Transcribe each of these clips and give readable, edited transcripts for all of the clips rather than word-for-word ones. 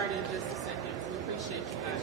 start in just a second. We appreciate you guys.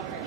Okay,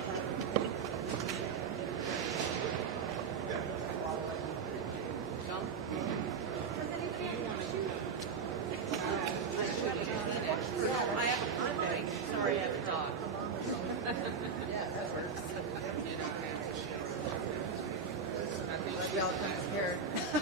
perfect. Sorry, I have a dog. Y'all can hear. So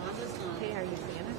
I'm just going to... Hey, are you seeing it?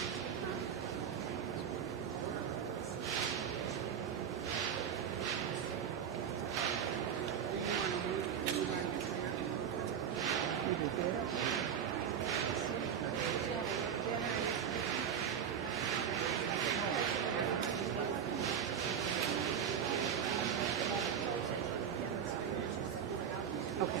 Okay.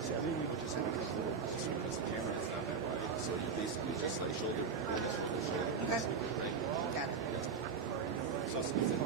See, I think we would just have a little because the camera is not that wide. So you basically just like shoulder, Okay. right? Got it. So it's just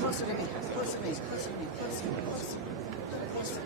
Closer to me. Closer to me. Closer to me. Closer to me. Closer.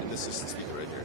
and this is the speaker right here.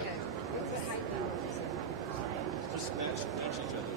Okay. Just match each other.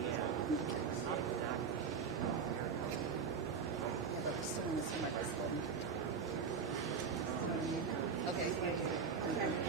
Okay.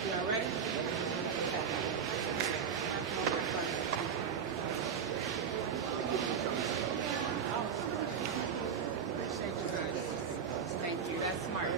Y'all ready? Appreciate you guys. Thank you. That's smart.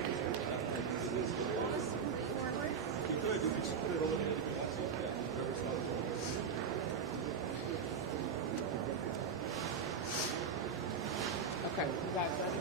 Okay, you guys ready?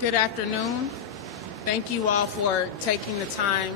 Good afternoon. Thank you all for taking the time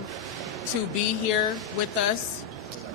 to be here with us.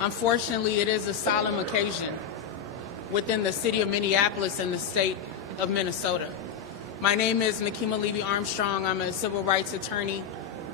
Unfortunately, it is a solemn occasion within the city of Minneapolis and the state of Minnesota. My name is Nakima Levy-Armstrong. I'm a civil rights attorney,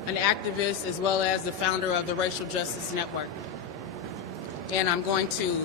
an activist, as well as the founder of the Racial Justice Network. And I'm going to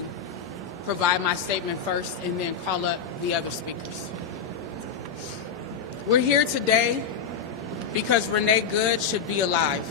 provide my statement first and then call up the other speakers. We're here today because Renee Good should be alive.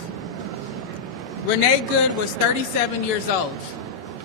Renee Good was 37 years old.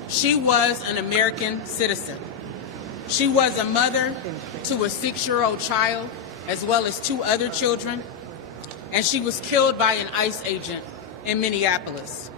She was an American citizen. She was a mother to a 6-year-old child, as well as 2 other children, and she was killed by an ICE agent in Minneapolis.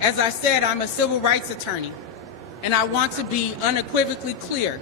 As I said, I'm a civil rights attorney, and I want to be unequivocally clear.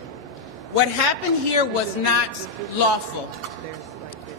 What happened here was not lawful.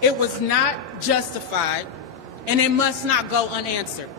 It was not justified, and it must not go unanswered.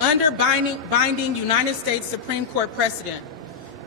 Under binding United States Supreme Court precedent,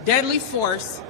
deadly force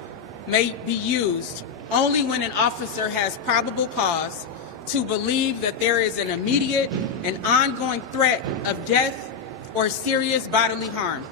may be used only when an officer has probable cause to believe that there is an immediate and ongoing threat of death or serious bodily harm.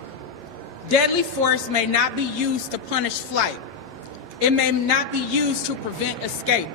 Deadly force may not be used to punish flight. It may not be used to prevent escape.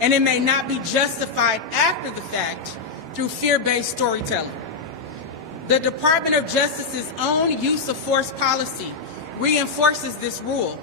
And it may not be justified after the fact through fear-based storytelling. The Department of Justice's own use of force policy reinforces this rule.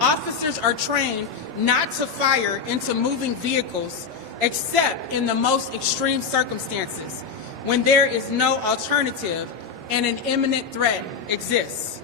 Officers are trained not to fire into moving vehicles except in the most extreme circumstances, when there is no alternative and an imminent threat exists.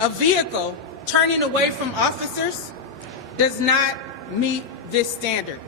A vehicle turning away from officers does not meet this standard,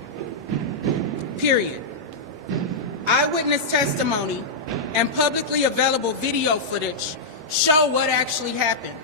period. Eyewitness testimony and publicly available video footage show what actually happened.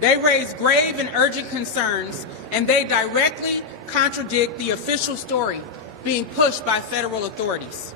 They raise grave and urgent concerns, and they directly contradict the official story being pushed by federal authorities.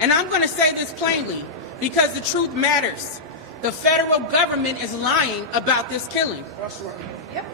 And I'm going to say this plainly because the truth matters. The federal government is lying about this killing. Yep.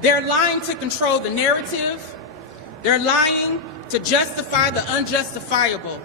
They're lying to control the narrative. They're lying to justify the unjustifiable.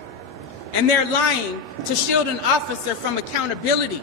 And they're lying to shield an officer from accountability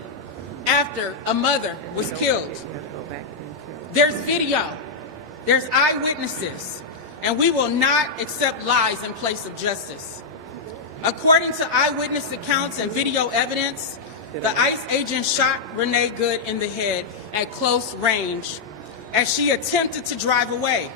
after a mother was killed. There's video. There's eyewitnesses. And we will not accept lies in place of justice. According to eyewitness accounts and video evidence, the ICE agent shot Renee Good in the head at close range as she attempted to drive away.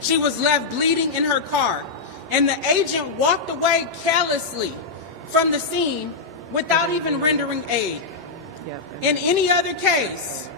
She was left bleeding in her car, and the agent walked away carelessly from the scene without even rendering aid. In any other case,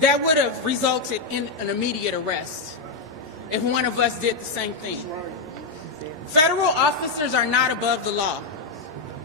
that would have resulted in an immediate arrest if one of us did the same thing. Federal officers are not above the law,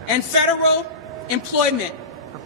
and federal employment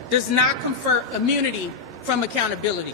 does not confer immunity from accountability.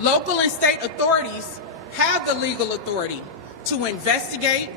Local and state authorities have the legal authority to investigate,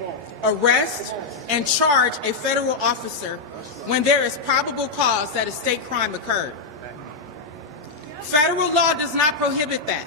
arrest, and charge a federal officer when there is probable cause that a state crime occurred. Federal law does not prohibit that.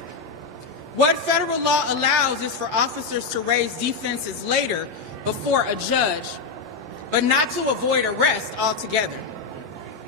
What federal law allows is for officers to raise defenses later before a judge, but not to avoid arrest altogether.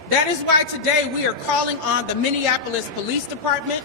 That is why today we are calling on the Minneapolis Police Department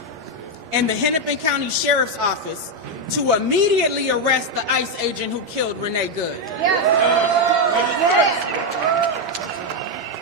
and the Hennepin County Sheriff's Office to immediately arrest the ICE agent who killed Renee Good.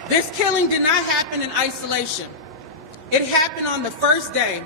This killing did not happen in isolation. It happened on the first day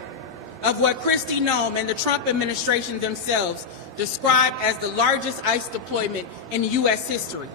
of what Kristi Noem and the Trump administration themselves described as the largest ICE deployment in U.S. history.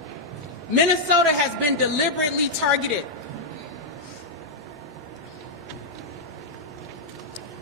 Minnesota has been deliberately targeted.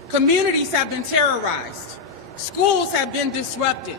Communities have been terrorized. Schools have been disrupted.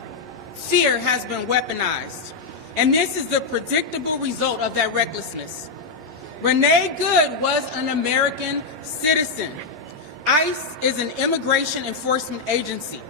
Fear has been weaponized. And this is the predictable result of that recklessness. Renee Good was an American citizen. ICE is an immigration enforcement agency.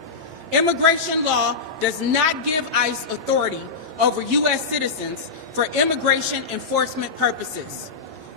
Immigration law does not give ICE authority over U.S. citizens for immigration enforcement purposes.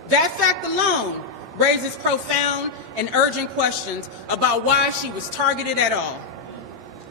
That fact alone raises profound and urgent questions about why she was targeted at all.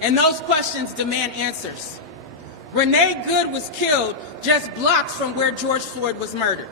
And those questions demand answers. Renee Good was killed just blocks from where George Floyd was murdered.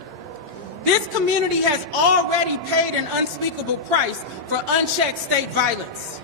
This community has already paid an unspeakable price for unchecked state violence.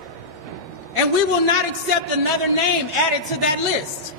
And we will not accept another name added to that list.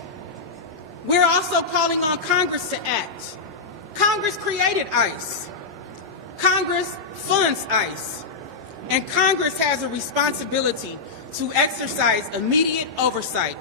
We're also calling on Congress to act. Congress created ICE. Congress funds ICE. And Congress has a responsibility to exercise immediate oversight,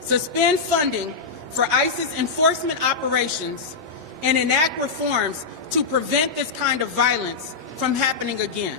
suspend funding for ICE's enforcement operations, and enact reforms to prevent this kind of violence from happening again.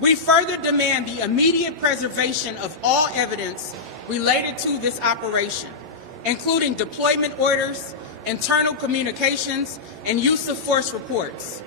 We further demand the immediate preservation of all evidence related to this operation, including deployment orders, internal communications, and use of force reports.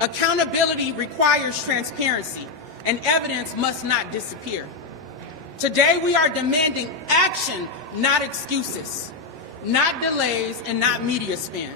Accountability requires transparency, and evidence must not disappear. Today we are demanding action, not excuses, not delays, and not media spin.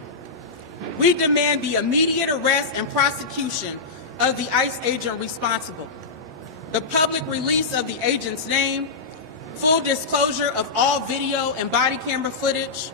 We demand the immediate arrest and prosecution of the ICE agent responsible, the public release of the agent's name, full disclosure of all video and body camera footage,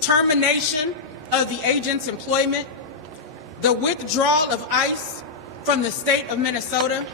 termination of the agent's employment, the withdrawal of ICE from the state of Minnesota,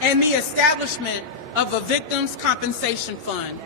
and the establishment of a victims' compensation fund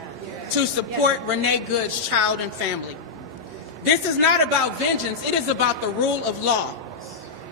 to support Renee Good's child and family. This is not about vengeance, it is about the rule of law.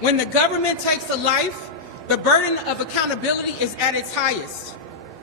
When the government takes a life, the burden of accountability is at its highest.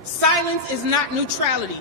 Silence is not neutrality.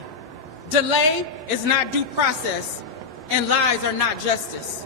Delay is not due process, and lies are not justice.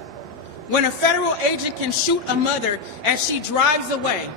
When a federal agent can shoot a mother as she drives away,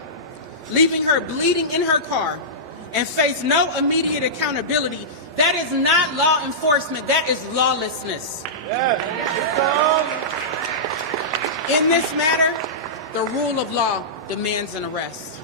leaving her bleeding in her car, and face no immediate accountability, that is not law enforcement, that is lawlessness. In this matter, the rule of law demands an arrest.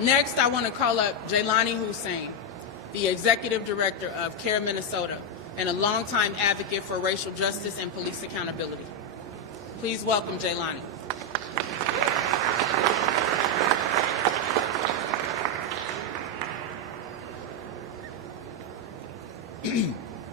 Next, I want to call up Jaylani Hussein, the Executive Director of CARE Minnesota and a longtime advocate for racial justice and police accountability. Please welcome Jaylani.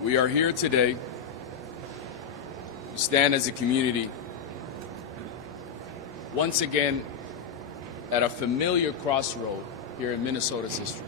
We are here today to stand as a community once again at a familiar crossroad here in Minnesota's history.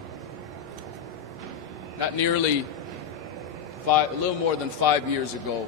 Not nearly a little more than 5 years ago,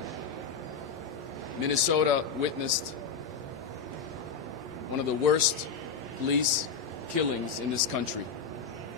Minnesota witnessed one of the worst police killings in this country,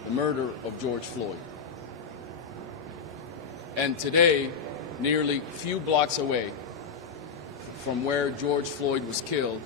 the murder of George Floyd. And today, nearly a few blocks away from where George Floyd was killed,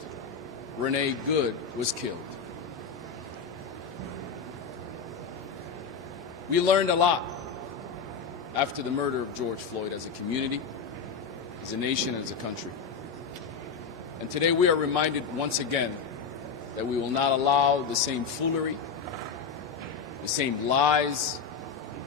Renee Good was killed. We learned a lot after the murder of George Floyd as a community, as a nation, as a country. And today we are reminded once again that we will not allow the same foolery, the same lies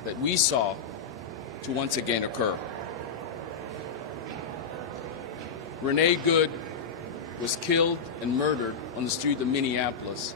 that we saw to once again occur. Renee Good was killed and murdered on the street of Minneapolis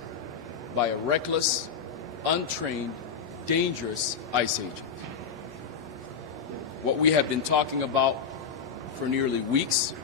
by a reckless, untrained, dangerous ICE agent. What we have been talking about for nearly weeks,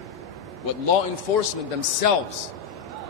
what law enforcement themselves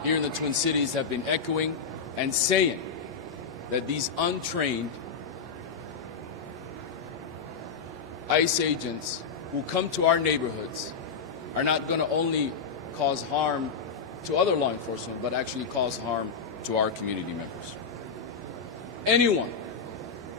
here in the Twin Cities have been echoing and saying, that these untrained ICE agents who come to our neighborhoods are not going to only cause harm to other law enforcement, but actually cause harm to our community members. Anyone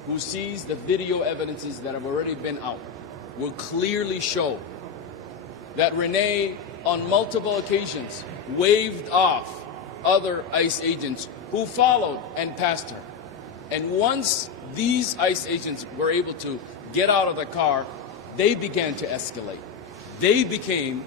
who sees the video evidences that have already been out will clearly show that Renee, on multiple occasions, waved off other ICE agents who followed and passed her. And once these ICE agents were able to get out of the car, they began to escalate. They became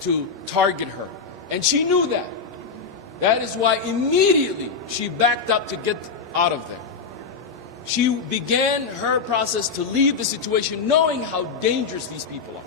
to target her. And she knew that. That is why immediately she backed up to get out of there. She began her process to leave the situation knowing how dangerous these people are.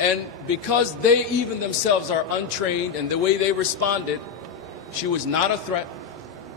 And because they even themselves are untrained and the way they responded, she was not a threat.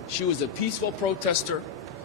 She was a peaceful protester.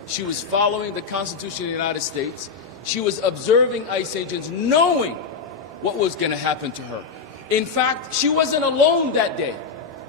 She was following the Constitution of the United States. She was observing ICE agents knowing what was going to happen to her. In fact, she wasn't alone that day.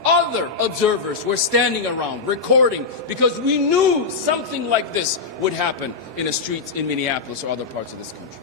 Other observers were standing around, recording, because we knew something like this would happen in the streets in Minneapolis or other parts of this country.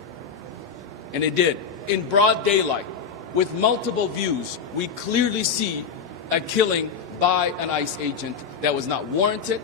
And it did. In broad daylight, with multiple views, we clearly see a killing by an ICE agent that was not warranted.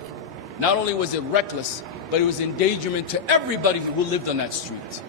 Not only was it reckless, but it was endangerment to everybody who lived on that street.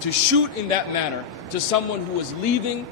To shoot in that manner to someone who was leaving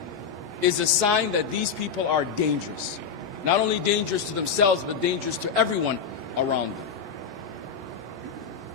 is a sign that these people are dangerous. Not only dangerous to themselves, but dangerous to everyone around them.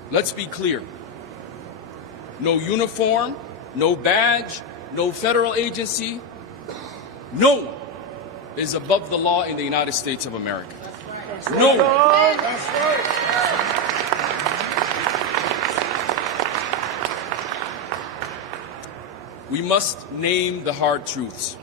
Let's be clear. No uniform, no badge, no federal agency, no one is above the law in the United States of America. No one. That's right. We must name the hard truths.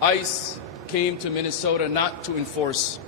ICE came to Minnesota not to enforce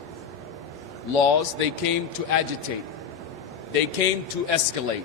laws. They came to agitate. They came to escalate.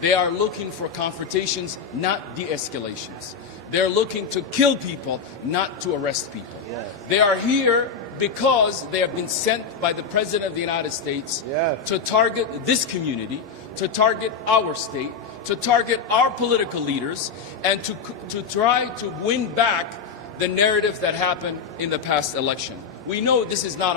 They are looking for confrontations, not de-escalations. They're looking to kill people, not to arrest people. Yes. They are here because they have been sent by the President of the United States to target this community, to target our state, to target our political leaders, and to try to win back the narrative that happened in the past election. We know this is not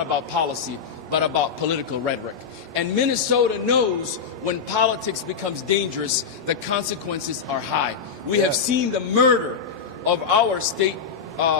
about policy, but about political rhetoric. And Minnesota knows when politics becomes dangerous, the consequences are high. We have seen the murder of our state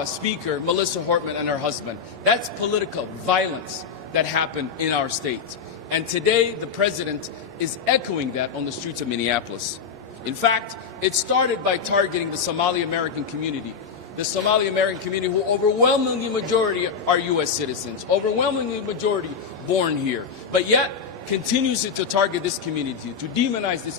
speaker, Melissa Hortman, and her husband. That's political violence that happened in our state. And today, the president is echoing that on the streets of Minneapolis. In fact, it started by targeting the Somali American community. The Somali American community, who overwhelmingly majority are U.S. citizens, overwhelmingly majority born here, but yet continues to target this community, to demonize this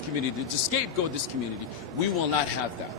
community, to scapegoat this community. We will not have that.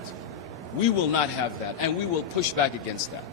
We will not have that, and we will push back against that.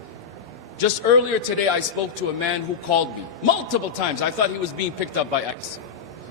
Just earlier today, I spoke to a man who called me multiple times. I thought he was being picked up by ICE.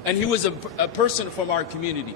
And he was a person from our community.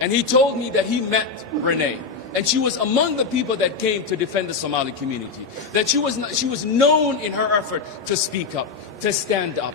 And he told me that he met Renee. And she was among the people that came to defend the Somali community. That she was known in her effort to speak up, to stand up.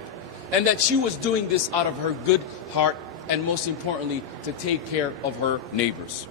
and that she was doing this out of her good heart, and most importantly, to take care of her neighbors.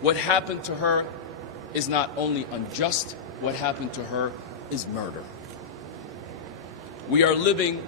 What happened to her is not only unjust, what happened to her is murder. We are living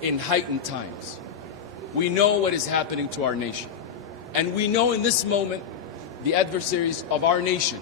in heightened times. We know what is happening to our nation. And we know in this moment, the adversaries of our nation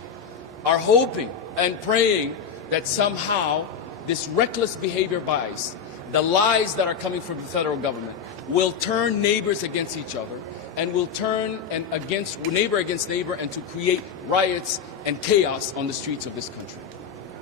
are hoping and praying that somehow this reckless behavior by ICE, the lies that are coming from the federal government, will turn neighbors against each other and will turn against neighbor and to create riots and chaos on the streets of this country.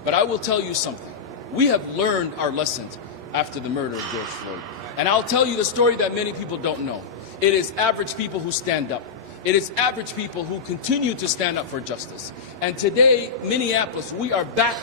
But I will tell you something. We have learned our lessons after the murder of George Floyd. And I'll tell you the story that many people don't know. It is average people who stand up. It is average people who continue to stand up for justice. And today, Minneapolis, we are back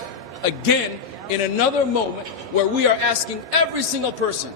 again in another moment where we are asking every single person,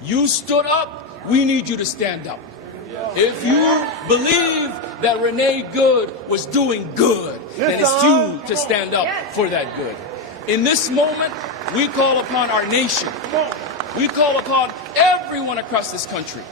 you stood up, we need you to stand up. If you believe that Renee Good was doing good, then it's you to stand up for that good. In this moment, we call upon our nation. We call upon everyone across this country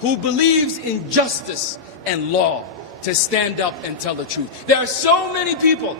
who believes in justice and law to stand up and tell the truth. There are so many people,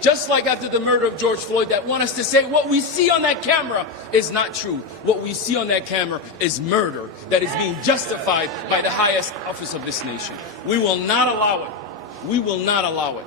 just like after the murder of George Floyd, that want us to say what we see on that camera is not true. What we see on that camera is murder that is being justified by the highest office of this nation. We will not allow it. We will not allow it.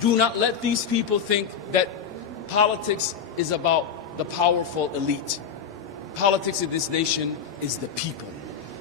Do not let these people think that politics is about the powerful elite. Politics in this nation is the people.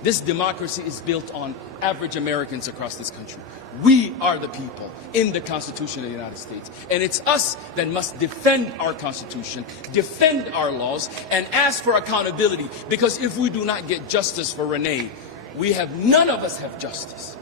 This democracy is built on average Americans across this country. We are the people in the Constitution of the United States. And it's us that must defend our Constitution, defend our laws, and ask for accountability. Because if we do not get justice for Renee, none of us have justice.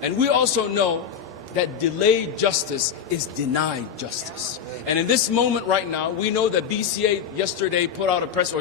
And we also know that delayed justice is denied justice. And in this moment right now, we know that BCA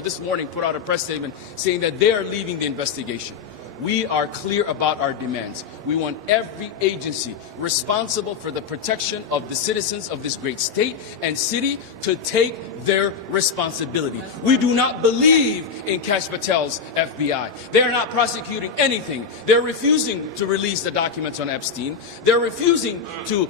this morning put out a press statement saying that they are leaving the investigation. We are clear about our demands. We want every agency responsible for the protection of the citizens of this great state and city to take their responsibility. We do not believe in Kash Patel's FBI. They are not prosecuting anything. They're refusing to release the documents on Epstein. They're refusing to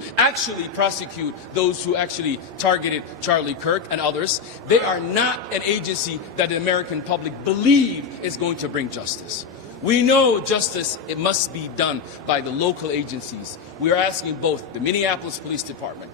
actually prosecute those who actually targeted Charlie Kirk and others. They are not an agency that the American public believe is going to bring justice. We know justice, it must be done by the local agencies. We are asking both the Minneapolis Police Department,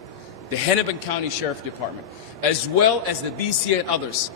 the Hennepin County Sheriff Department, as well as the BCA and others.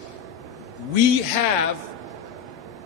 We have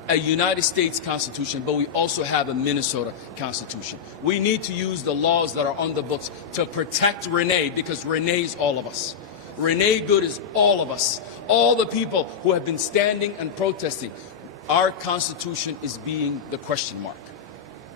a United States Constitution, but we also have a Minnesota Constitution. We need to use the laws that are on the books to protect Renee, because Renee is all of us. Renee Good is all of us. All the people who have been standing and protesting. Our Constitution is being the question mark.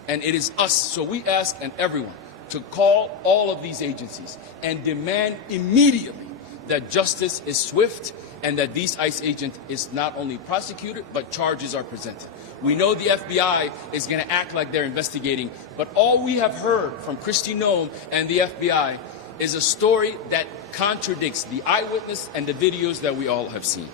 And it is us. So we ask and everyone to call all of these agencies and demand immediately that justice is swift and that these ICE agent is not only prosecuted, but charges are presented. We know the FBI is going to act like they're investigating, but all we have heard from Kristi Noem and the FBI is a story that contradicts the eyewitness and the videos that we all have seen.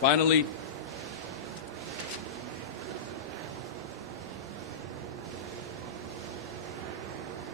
Finally,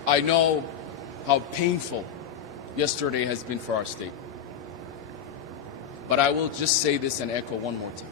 I know how painful yesterday has been for our state. But I will just say this and echo one more time.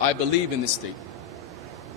I believe in this state,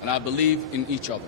and I believe in each other.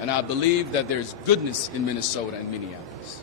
And I believe that there's goodness in Minnesota and Minneapolis.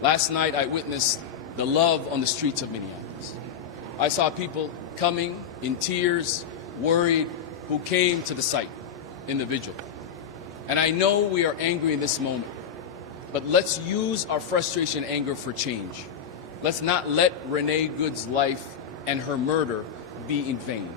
Last night, I witnessed the love on the streets of Minneapolis. I saw people coming in tears, worried, who came to the site in the vigil. And I know we are angry in this moment, but let's use our frustration and anger for change. Let's not let Renee Good's life and her murder be in vain.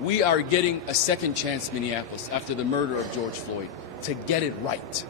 We are getting a second chance, Minneapolis, after the murder of George Floyd, to get it right.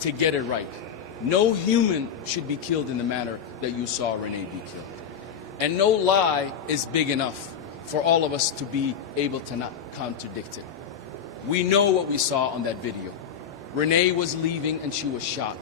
To get it right. No human should be killed in the manner that you saw Renee be killed. And no lie is big enough for all of us to be able to not contradict it. We know what we saw on that video. Renee was leaving and she was shot.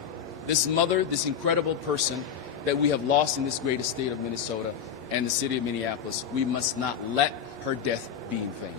This mother, this incredible person that we have lost in this great state of Minnesota, and the city of Minneapolis, we must not let her death be in vain.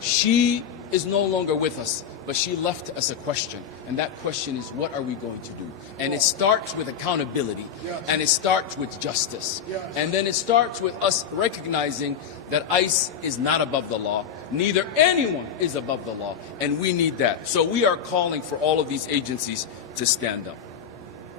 She is no longer with us, but she left us a question, and that question is, what are we going to do? And it starts with accountability, and it starts with justice, and then it starts with us recognizing that ICE is not above the law, neither anyone is above the law, and we need that. So we are calling for all of these agencies to stand up.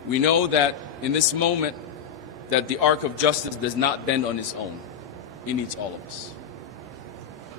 We know that in this moment that the arc of justice does not bend on its own. It needs all of us.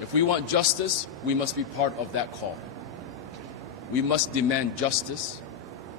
If we want justice, we must be part of that call. We must demand justice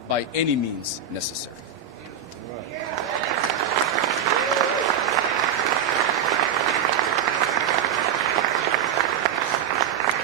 by any means necessary.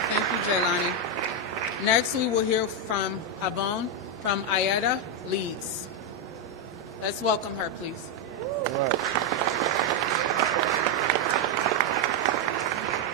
Thank you, Jelani. Next, we will hear from Abon from Ayeda Leagues. Let's welcome her, please.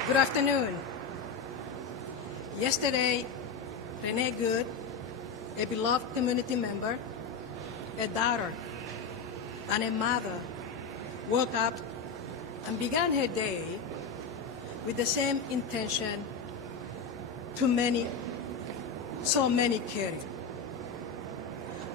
Good afternoon. Yesterday, Renee Good, a beloved community member, a daughter, and a mother, woke up and began her day with the same intention so many carry,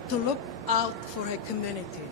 to look out for her community.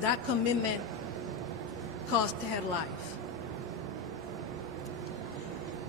That commitment cost her life.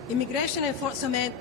Immigration enforcement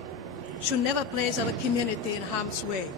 should never place our community in harm's way.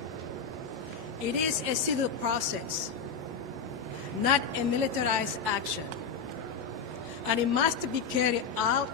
It is a civil process, not a militarized action. And it must be carried out,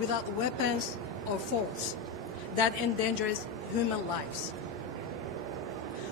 without weapons or force that endangers human lives.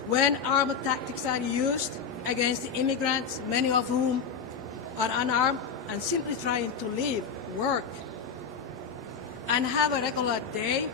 When armed tactics are used against immigrants, many of whom are unarmed and simply trying to live, work, and have a regular day,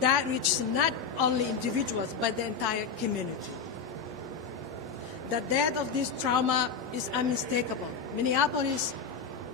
that reaches not only individuals but the entire community. The depth of this trauma is unmistakable. Minneapolis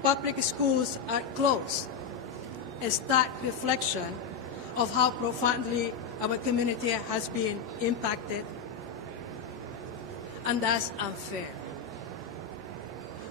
public schools are closed, a stark reflection of how profoundly our community has been impacted, and that's unfair.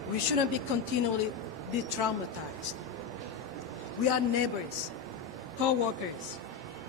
We shouldn't be continually be traumatized. We are neighbors, co-workers,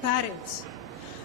parents,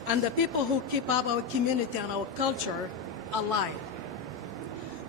and the people who keep up our community and our culture alive.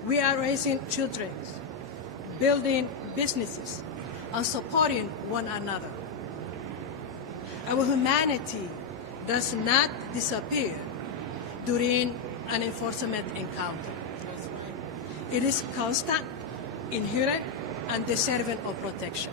We are raising children, building businesses, and supporting one another. Our humanity does not disappear during an enforcement encounter. It is constant, inherent, and deserving of protection.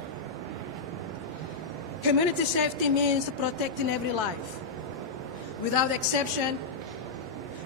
Community safety means protecting every life. Without exception,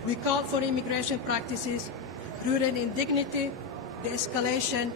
we call for immigration practices rooted in dignity, de-escalation,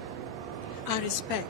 and respect,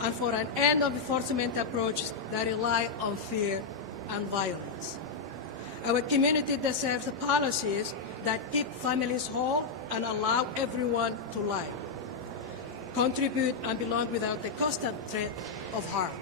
and for an end of enforcement approach that rely on fear and violence. Our community deserves policies that keep families whole and allow everyone to live, contribute, and belong without the constant threat of harm.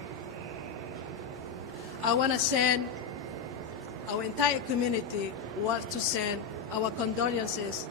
I want to send, our entire community wants to send our condolences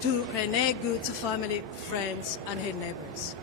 to Renee Good's family, friends, and her neighbors.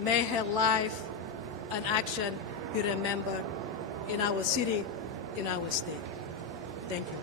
May her life and action be remembered in our city, in our state. Thank you.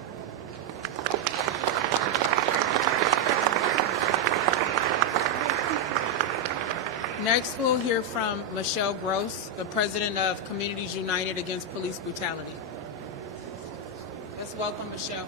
Next, we'll hear from Michelle Gross, the president of Communities United Against Police Brutality. Let's welcome Michelle.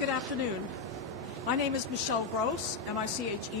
Good afternoon. My name is Michelle Gross, M-I-C-H-E-L-L-E-G-R-O-S-S.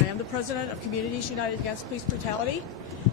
I am the president of Communities United Against Police Brutality,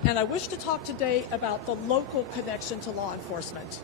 and I wish to talk today about the local connection to law enforcement.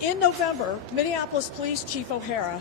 In November, Minneapolis Police Chief O'Hara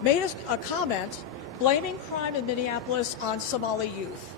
made a comment blaming crime in Minneapolis on Somali youth.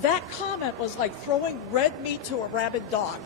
That comment was like throwing red meat to a rabid dog.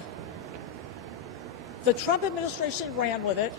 The Trump administration ran with it,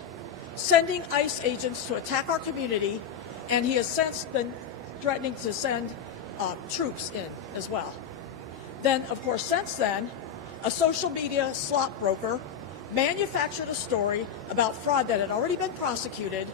sending ICE agents to attack our community, and he has since been threatening to send troops in as well. Then, of course, since then, a social media slop broker, manufactured a story about fraud that had already been prosecuted,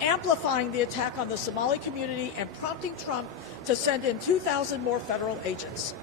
amplifying the attack on the Somali community and prompting Trump to send in 2,000 more federal agents.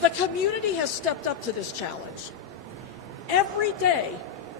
The community has stepped up to this challenge. Every day,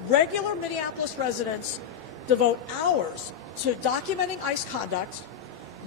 regular Minneapolis residents devote hours to documenting ICE conduct,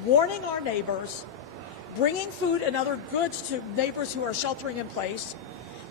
warning our neighbors, bringing food and other goods to neighbors who are sheltering in place,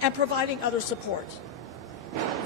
and providing other support.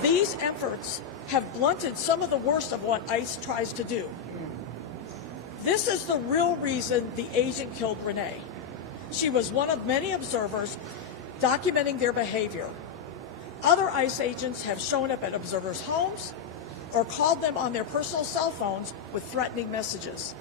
These efforts have blunted some of the worst of what ICE tries to do. This is the real reason the agent killed Renee. She was one of many observers documenting their behavior. Other ICE agents have shown up at observers' homes or called them on their personal cell phones with threatening messages.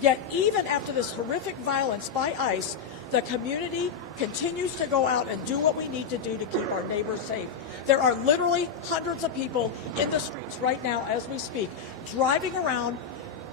Yet even after this horrific violence by ICE, the community continues to go out and do what we need to do to keep our neighbors safe. There are literally hundreds of people in the streets right now as we speak, driving around,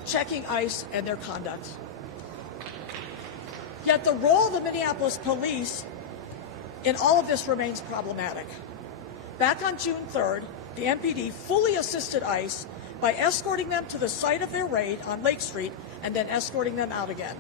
checking ICE and their conduct. Yet the role of the Minneapolis police in all of this remains problematic. Back on June 3rd, the MPD fully assisted ICE by escorting them to the site of their raid on Lake Street and then escorting them out again.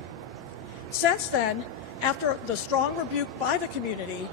Since then, after the strong rebuke by the community,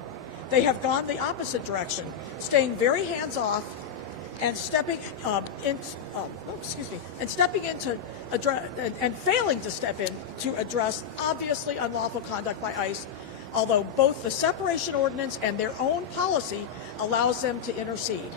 they have gone the opposite direction, staying very hands-off and stepping failing to step in to address obviously unlawful conduct by ICE, although both the separation ordinance and their own policy allows them to intercede.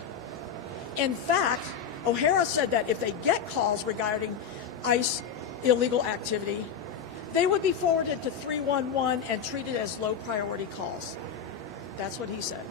In fact, O'Hara said that if they get calls regarding ICE illegal activity, they would be forwarded to 311 and treated as low priority calls. That's what he said.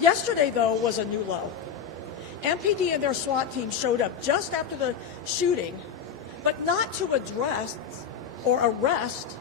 Yesterday, though, was a new low. MPD and their SWAT team showed up just after the shooting, but not to address or arrest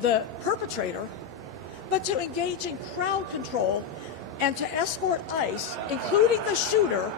the perpetrator, but to engage in crowd control and to escort ICE, including the shooter,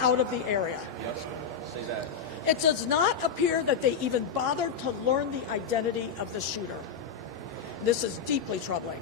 out of the area. Yes, say that. It does not appear that they even bothered to learn the identity of the shooter. This is deeply troubling.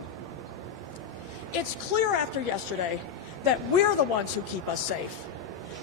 It's clear after yesterday that we're the ones who keep us safe,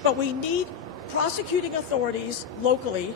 but we need prosecuting authorities locally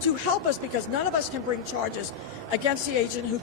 to help us, because none of us can bring charges against the agent who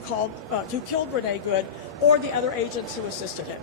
killed Renee Good or the other agents who assisted him.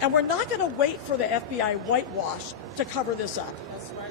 And we're not going to wait for the FBI whitewash to cover this up. That's right.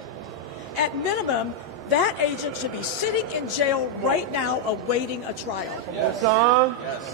At minimum, that agent should be sitting in jail right now awaiting a trial. Yes.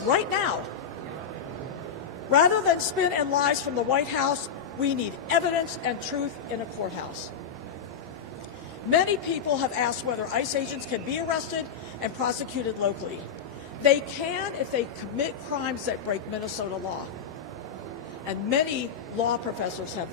Right now. Rather than spin and lies from the White House, we need evidence and truth in a courthouse. Many people have asked whether ICE agents can be arrested and prosecuted locally. They can if they commit crimes that break Minnesota law. And many law professors have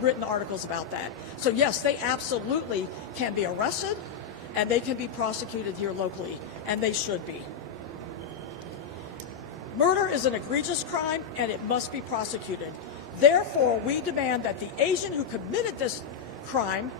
written articles about that. So yes, they absolutely can be arrested and they can be prosecuted here locally, and they should be. Murder is an egregious crime and it must be prosecuted. Therefore, we demand that the agent who committed this crime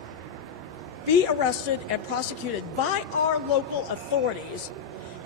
be arrested and prosecuted by our local authorities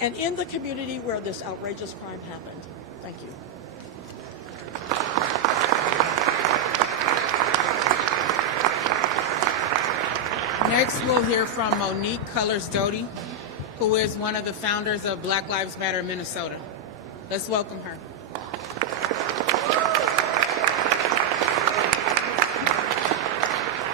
and in the community where this outrageous crime happened. Thank you. Next, we'll hear from Monique Cullors-Doty, who is one of the founders of Black Lives Matter Minnesota. Let's welcome her.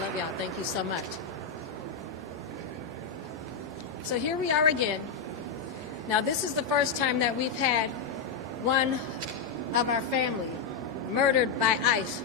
Love y'all. Thank you so much. So here we are again. Now, this is the first time that we've had one of our family murdered by ICE.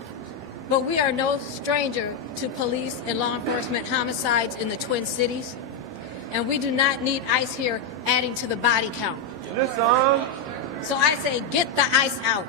But we are no stranger to police and law enforcement homicides in the Twin Cities. And we do not need ICE here adding to the body count. So I say, get the ICE out.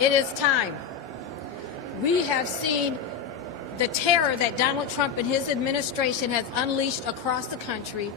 It is time. We have seen the terror that Donald Trump and his administration has unleashed across the country.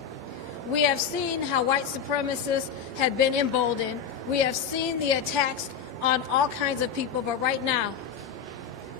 We have seen how white supremacists have been emboldened. We have seen the attacks on all kinds of people, but right now,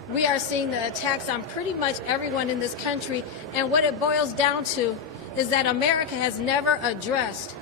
we are seeing the attacks on pretty much everyone in this country, and what it boils down to is that America has never addressed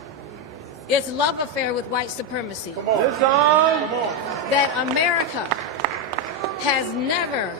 its love affair with white supremacy. Listen. That America has never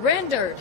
rendered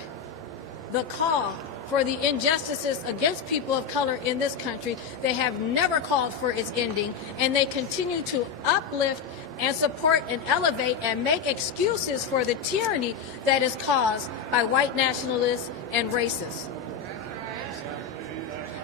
the call for the injustices against people of color in this country. They have never called for its ending, and they continue to uplift and support and elevate and make excuses for the tyranny that is caused by white nationalists and racists.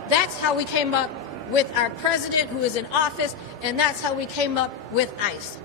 That's how we came up with our president who is in office, and that's how we came up with ICE.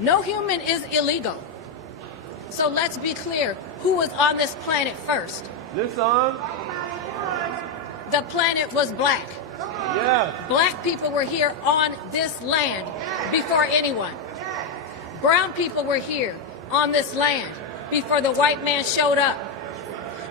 No human is illegal. So let's be clear, who was on this planet first? Listen. The planet was black. Yes. Black people were here on this land before anyone. Brown people were here on this land before the white man showed up.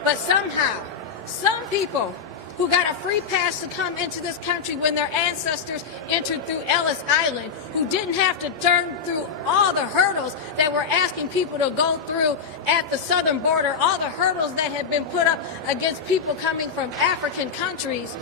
But somehow, some people who got a free pass to come into this country when their ancestors entered through Ellis Island, who didn't have to turn through all the hurdles that we're asking people to go through at the southern border, all the hurdles that have been put up against people coming from African countries,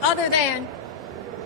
other than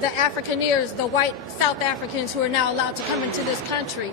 the Afrikaners, the white South Africans who are now allowed to come into this country.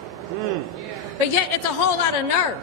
But yet it's a whole lot of nerve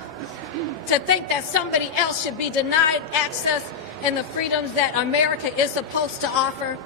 to think that somebody else should be denied access and the freedoms that America is supposed to offer,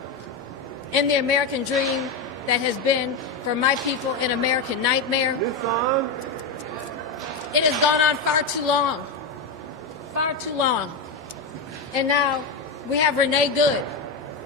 and the American dream that has been, for my people, an American nightmare. Listen. It has gone on far too long. Far too long. And now we have Renee Good,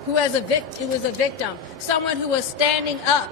who was a victim, someone who was standing up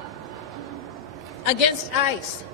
against ICE,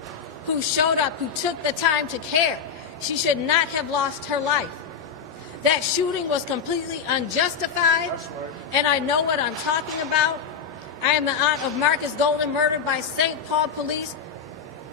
who showed up, who took the time to care. She should not have lost her life. That shooting was completely unjustified, and I know what I'm talking about. I am the aunt of Marcus Golden, murdered by St. Paul police.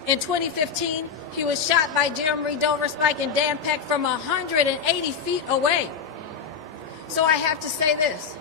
In 2015, he was shot by Jeremy Doverspike and Dan Peck from 180 feet away. So I have to say this.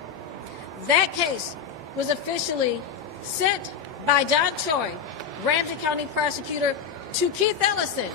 That case was officially sent by John Choi, Ramsey County prosecutor, to Keith Ellison.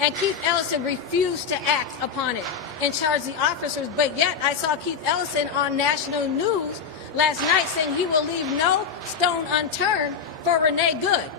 And Keith Ellison refused to act upon it and charge the officers. But yet I saw Keith Ellison on national news last night saying he will leave no stone unturned for Renee Good.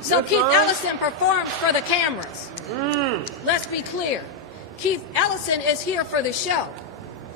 So Keith Ellison performed for the cameras. Let's be clear. Keith Ellison is here for the show.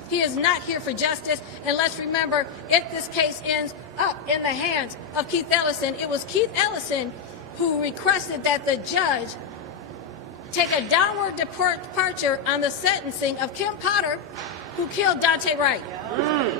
He is not here for justice. And let's remember, if this case ends up in the hands of Keith Ellison, it was Keith Ellison who requested that the judge take a downward departure on the sentencing of Kim Potter, who killed Dante Wright.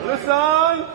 Listen.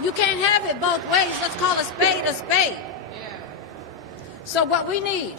You can't have it both ways. Let's call a spade a spade. So what we need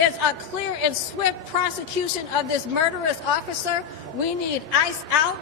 is a clear and swift prosecution of this murderous officer. We need ICE out.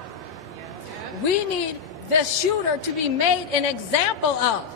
We need the shooter to be made an example of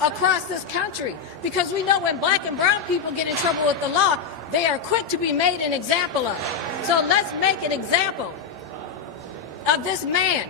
across this country. Because we know when black and brown people get in trouble with the law, they are quick to be made an example of. So let's make an example of this man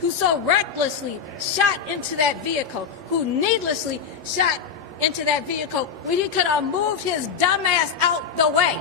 who so recklessly shot into that vehicle, who needlessly shot into that vehicle when he could have moved his dumb ass out the way.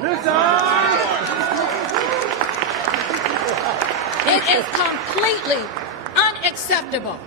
It is completely unacceptable.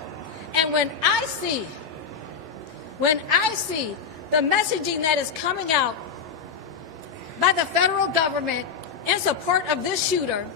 And when I see the messaging that is coming out by the federal government in support of this shooter,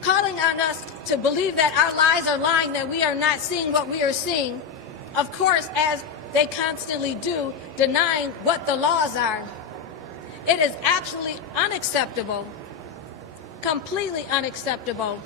calling on us to believe that our lies are lying, that we are not seeing what we are seeing, of course, as they constantly do, denying what the laws are. It is absolutely unacceptable, completely unacceptable.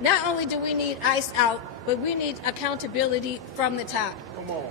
Not only do we need ICE out, but we need accountability from the top. Come on.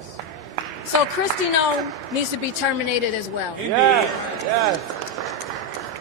So Kristi Noem needs to be terminated as well. Yes. Yes.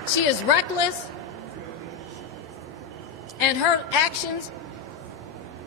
She is reckless, and her actions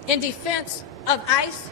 in defense of ICE,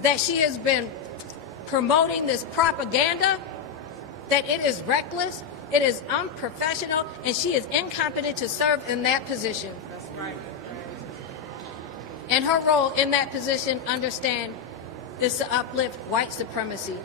that she has been promoting this propaganda, that it is reckless, it is unprofessional, and she is incompetent to serve in that position. That's right. And her role in that position, understand, is to uplift white supremacy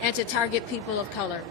and to target people of color.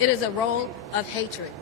It is a role of hatred.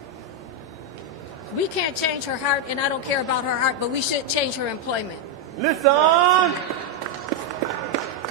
We can't change her heart, and I don't care about her heart, but we should change her employment. Listen.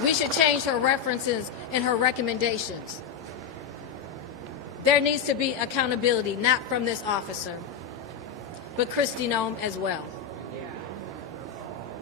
We should change her references and her recommendations. There needs to be accountability, not from this officer, but Kristi Noem as well.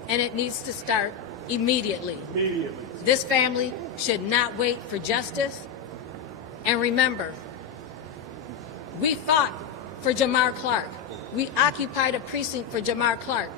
And it needs to start immediately. This family should not wait for justice. And remember, we fought for Jamar Clark. We occupied a precinct for Jamar Clark.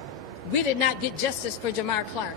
We did not get justice for Jamar Clark.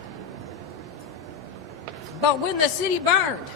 But when the city burned,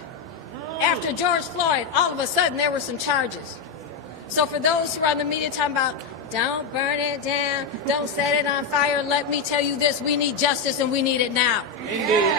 after George Floyd, all of a sudden there were some charges. So for those who are on the media talking about, don't burn it down, don't set it on fire, let me tell you this, we need justice and we need it now. Indeed.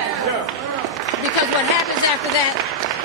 Because what happens after that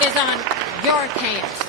is on your hands.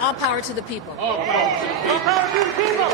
All power to the people. All power to the people.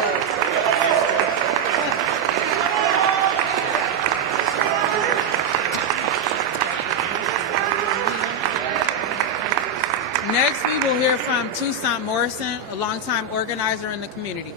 Next, we will hear from Toussaint Morrison, a longtime organizer in the community.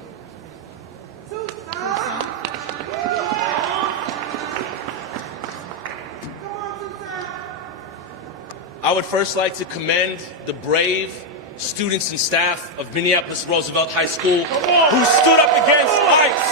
I would first like to commend the brave students and staff of Minneapolis Roosevelt High School who stood up against ICE.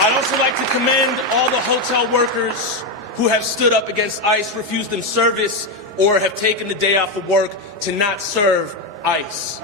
I'd also like to commend all the hotel workers who have stood up against ICE, refused them service, or have taken the day off of work to not serve ICE.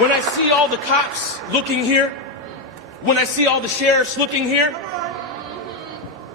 When I see all the cops looking here, when I see all the sheriffs looking here,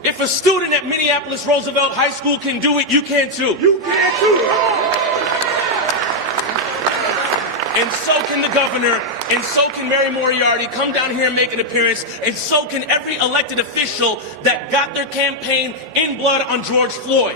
if a student at Minneapolis Roosevelt High School can do it, you can too. You can too. And so can the governor, and so can Mary Moriarty come down here and make an appearance, and so can every elected official that got their campaign in blood on George Floyd.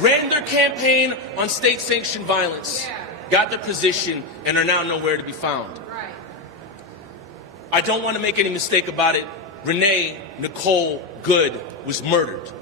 Ran their campaign on state-sanctioned violence, got their position, and are now nowhere to be found. I don't want to make any mistake about it. Renee Nicole Good was murdered.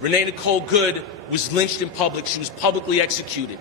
Renee Nicole Good was lynched in public. She was publicly executed.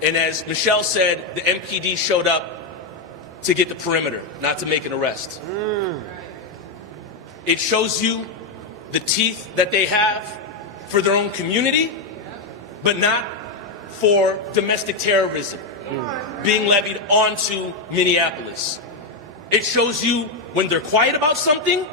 And as Michelle said, the MPD showed up to get the perimeter, not to make an arrest. It shows you the teeth that they have for their own community, but not for domestic terrorism being levied onto Minneapolis. It shows you when they're quiet about something,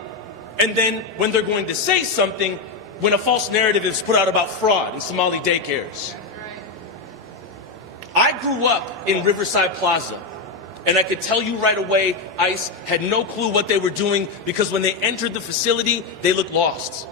and then when they're going to say something when a false narrative is put out about fraud in Somali daycares. I grew up in Riverside Plaza, and I could tell you right away, ICE had no clue what they were doing, because when they entered the facility, they looked lost.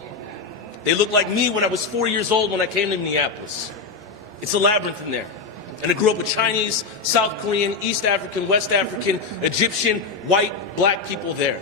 They looked like me when I was 4 years old when I came to Minneapolis. It's a labyrinth in there. And I grew up with Chinese, South Korean, East African, West African, Egyptian, white, black people there.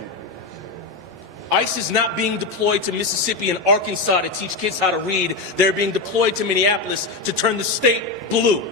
ICE is not being deployed to Mississippi and Arkansas to teach kids how to read. They're being deployed to Minneapolis to turn the state blue.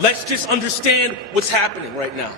Let's just understand what's happening right now.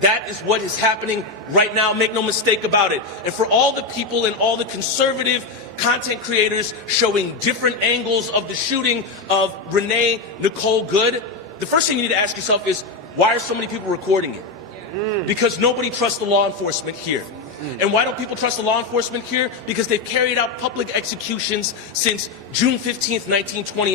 That is what is happening right now. Make no mistake about it. And for all the people and all the conservative content creators showing different angles of the shooting of Renee Nicole Good, the first thing you need to ask yourself is, why are so many people recording it? Because nobody trusts the law enforcement here. And why don't people trust the law enforcement here? Because they've carried out public executions since June 15th, 1920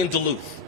in Duluth.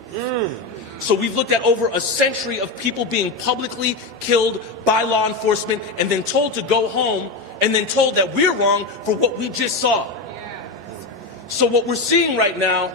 So we've looked at over a century of people being publicly killed by law enforcement and then told to go home and then told that we're wrong for what we just saw. So what we're seeing right now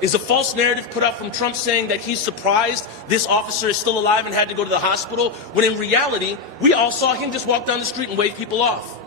is a false narrative put out from Trump saying that he's surprised this officer is still alive and had to go to the hospital, when in reality, we all saw him just walk down the street and wave people off.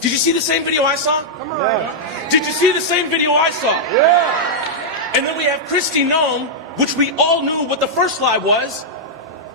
Did you see the same video I saw? Come on. Yeah. Did you see the same video I saw? Yeah. And then we have Kristi Noem, which we all knew what the first lie was.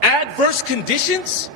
Adverse conditions?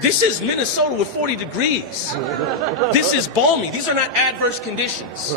This is Minnesota with 40 degrees. This is balmy. These are not adverse conditions.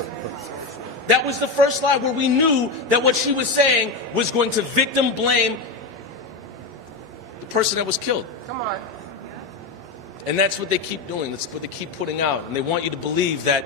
That was the first lie, where we knew that what she was saying was going to victim blame the person that was killed. Come on. And that's what they keep doing. That's what they keep putting out. And they want you to believe that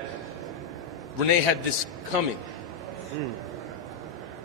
Renee had this coming.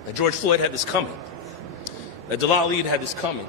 That George Floyd had this coming. That Dalal Eid had this coming.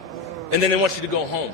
and then they want you to go home.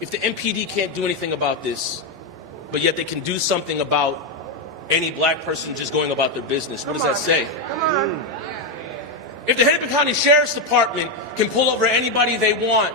If the MPD can't do anything about this, but yet they can do something about any black person just going about their business, what does that say? Come on. If the Hennepin County Sheriff's Department can pull over anybody they want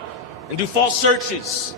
and do false searches,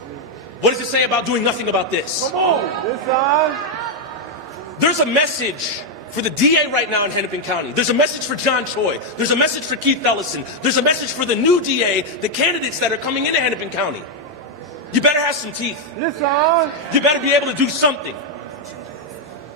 what does it say about doing nothing about this? Come on. There's a message for the DA right now in Hennepin County. There's a message for John Choi. There's a message for Keith Ellison. There's a message for the new DA, the candidates that are coming into Hennepin County. You better have some teeth. Listen. You better be able to do something.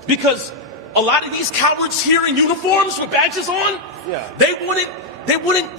Because a lot of these cowards here in uniforms with badges on, they wouldn't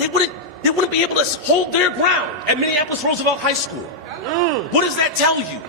be able to hold their ground at Minneapolis Roosevelt High School. What does that tell you?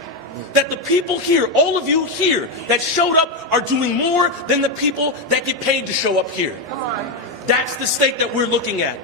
That the people here, all of you here that showed up, are doing more than the people that get paid to show up here. Come on. That's the state that we're looking at.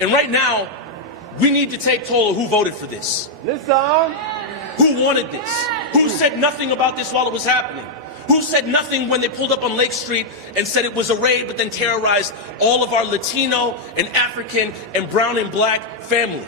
And right now, we need to take toll of who voted for this. Listen. Who wanted this? Who said nothing about this while it was happening? Who said nothing when they pulled up on Lake Street and said it was a raid, but then terrorized all of our Latino and African and brown and black family?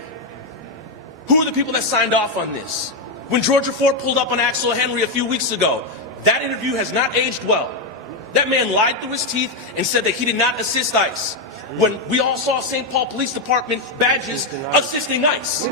Who are the people that signed off on this? When Georgia Ford pulled up on Axel Henry a few weeks ago, that interview has not aged well. That man lied through his teeth and said that he did not assist ICE. When we all saw St. Paul Police Department badges assisting ICE.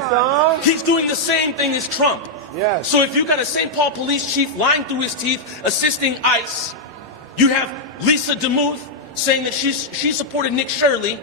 He's doing the same thing as Trump. Yes. So if you got a St. Paul police chief lying through his teeth, assisting ICE, you have Lisa DeMuth saying that she supported Nick Shirley,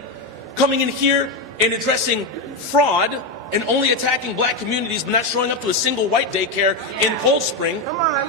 coming in here and addressing fraud and only attacking black communities, but not showing up to a single white daycare in Cold Spring. Come on.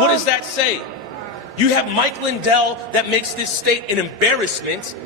What does that say? You have Mike Lindell that makes this state an embarrassment,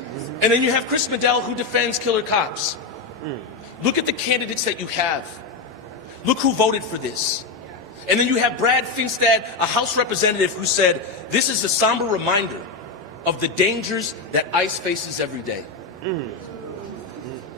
and then you have Chris Medell who defends killer cops. Look at the candidates that you have. Look who voted for this. And then you have Brad Finstad, a House representative, who said, this is a somber reminder of the dangers that ICE faces every day. And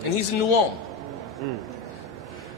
he's in New Ulm.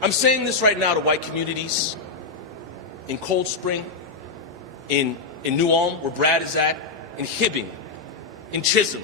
I'm saying this right now to white communities in Cold Spring, in New Ulm, where Brad is at, in Hibbing, in Chisholm.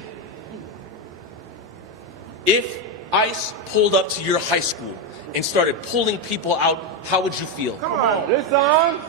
If ICE pulled up to your high school and started pulling people out, how would you feel? Come on. Listen.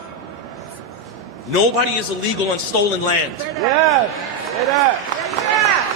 Nobody is illegal on stolen land. Yes. Say that.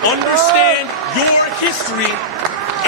Understand your history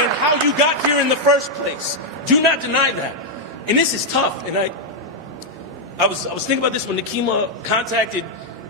and how you got here in the first place. Do not deny that. And this is tough. And I was thinking about this when Nakima contacted.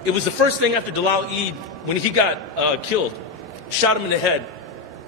It was the first thing after Dalal Eid when he got killed. Shot him in the head.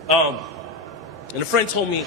And a friend told me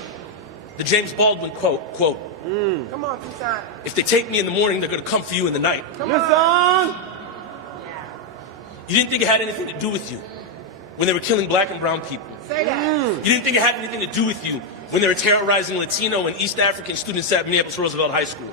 the James Baldwin quote, Come on, Toussaint. if they take me in the morning, they're going to come for you in the night. Listen. You didn't think it had anything to do with you when they were killing black and brown people. Say that. You didn't think it had anything to do with you when they were terrorizing Latino and East African students at Minneapolis Roosevelt High School.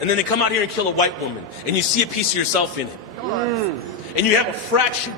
And then they come out here and kill a white woman, and you see a piece of yourself in it. And you have a fraction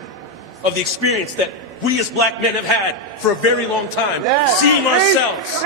of the experience that we as black men have had for a very long time, seeing ourselves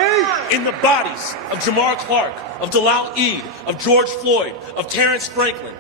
in the bodies of Jamar Clark, of Dalal Eid, of George Floyd, of Terrence Franklin,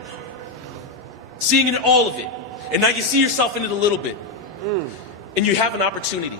seeing in all of it. And now you see yourself in it a little bit. And you have an opportunity.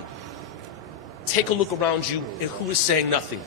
Take a look around you and who is saying nothing.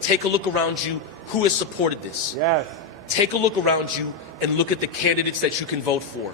Take a look around you who has supported this. Yes. Take a look around you and look at the candidates that you can vote for.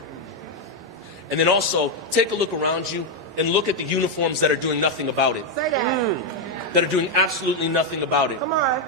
And then also take a look around you and look at the uniforms that are doing nothing about it. Say that. That are doing absolutely nothing about it. Come on.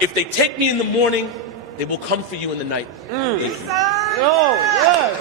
If they take me in the morning, they will come for you in the night. Oh, yes.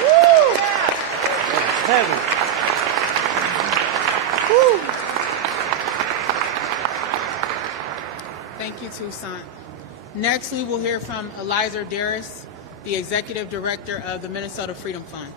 Woo. Heavy. Thank you, Toussaint. Next, we will hear from Eliza Darris, the Executive Director of the Minnesota Freedom Fund.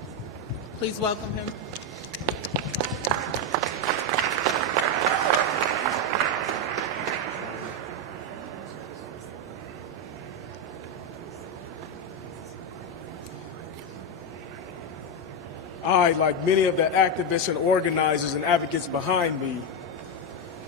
Please welcome him. I, like many of the activists and organizers and advocates behind me,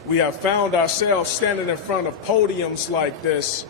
we have found ourselves standing in front of podiums like this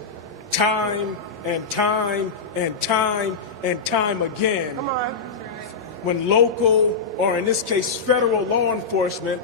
time and time and time and time again. Come on. When local, or in this case federal law enforcement,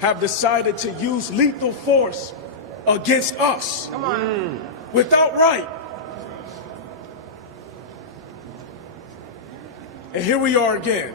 have decided to use lethal force against us. Come on. Without right. And here we are again.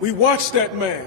We watched that man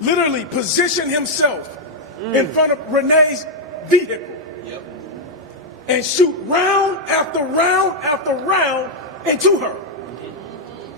literally position himself in front of Renee's vehicle and shoot round after round after round into her.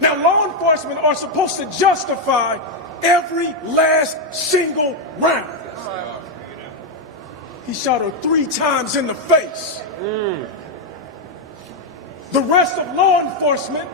Now, law enforcement are supposed to justify every last single round. He shot her 3 times in the face. The rest of law enforcement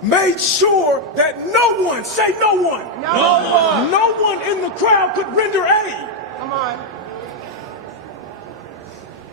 made sure that no one, say no one, no one in the crowd could render aid. Come on.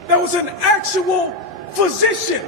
There was an actual physician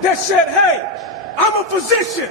that said, hey, I'm a physician.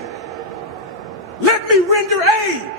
Let me render aid.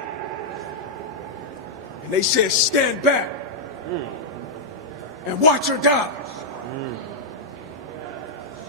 And they said, stand back and watch her die.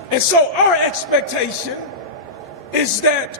And so our expectation is that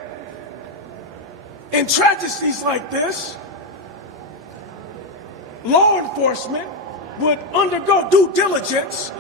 in tragedies like this, law enforcement would undergo due diligence,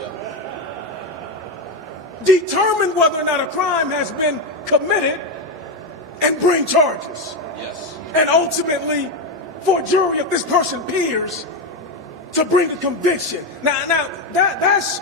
determine whether or not a crime has been committed, and bring charges. And ultimately, for a jury of this person's peers to bring a conviction. Now that's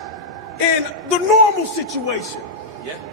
in the normal situation.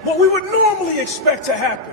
What we would normally expect to happen.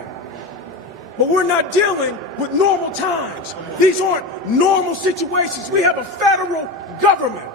But we're not dealing with normal times. These aren't normal situations. We have a federal government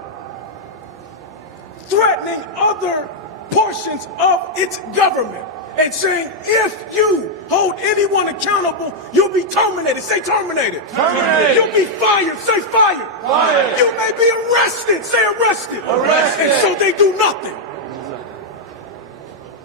threatening other portions of its government and saying, if you hold anyone accountable, you'll be terminated. Say terminated. Terminated. You'll be fired. Say fired. Fired. You may be arrested. Say arrested. Arrested. And so they do nothing.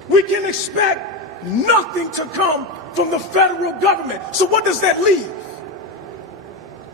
We can expect nothing to come from the federal government. So what does that leave?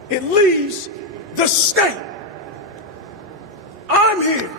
It leaves the state. I'm here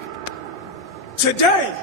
today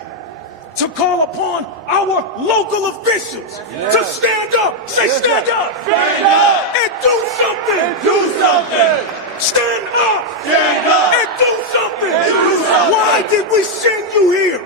to call upon our local officials to stand up. Say stand up. Stand up. And do something. And do something. Stand up. Stand up. And do something. And do something. Why did we send you here?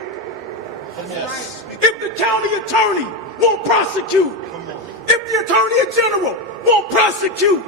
Yes. If the county attorney won't prosecute, if the attorney general won't prosecute,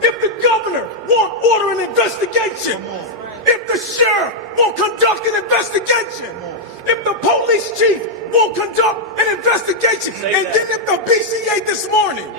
if the governor won't order an investigation, if the sheriff won't conduct an investigation, if the police chief won't conduct an investigation, and then if the BCA this morning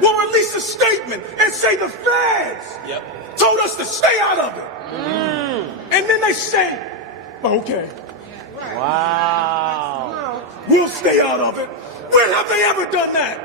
will release a statement and say the feds told us to stay out of it, and then they say, okay, Wow. we'll stay out of it. When have they ever done that?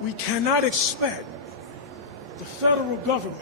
We cannot expect the federal government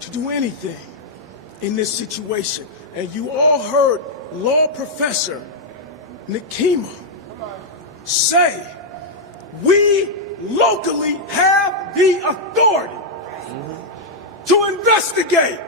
to do anything in this situation. And you all heard law professor Nikema say, we locally have the authority to investigate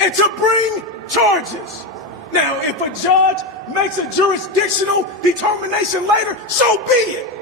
and to bring charges. Now, if a judge makes a jurisdictional determination later, so be it.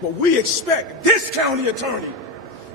But we expect this county attorney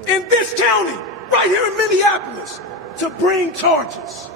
in this county, right here in Minneapolis, to bring charges.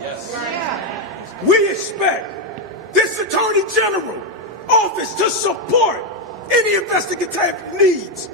We expect this attorney general office to support any investigative needs,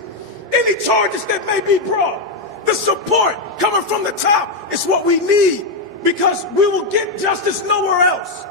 any charges that may be brought. The support coming from the top is what we need, because we will get justice nowhere else.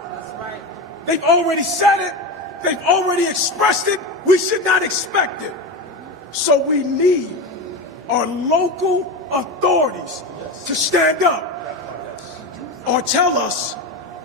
They've already said it. They've already expressed it. We should not expect it. So we need our local authorities to stand up or tell us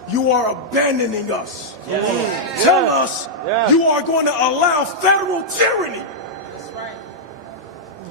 you are abandoning us. Tell us you are going to allow federal tyranny.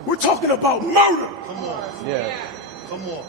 We're talking about murder. Come on. Come on.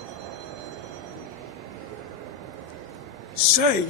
Say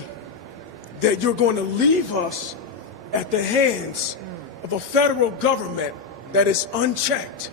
that you're going to leave us at the hands of a federal government that is unchecked,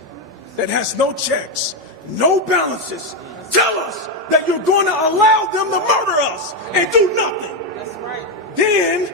that has no checks, no balances. Tell us that you're going to allow them to murder us and do nothing. Then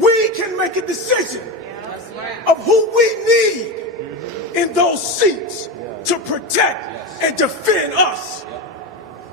we can make a decision of who we need in those seats to protect and defend us.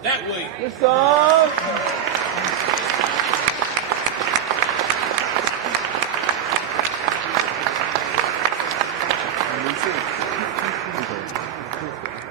That way. Yes, sir.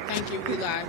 Thank you, Eli.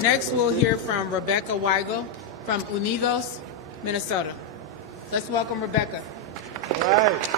Next, we'll hear from Rebecca Weigel from Unidos, Minnesota. Let's welcome Rebecca. All right.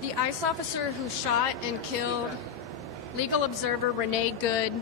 The ICE officer who shot and killed legal observer Renee Good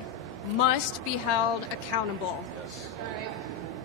must be held accountable.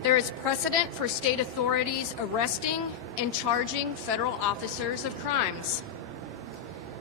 There is precedent for state authorities arresting and charging federal officers of crimes.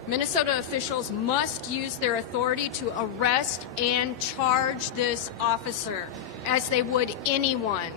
Minnesota officials must use their authority to arrest and charge this officer as they would anyone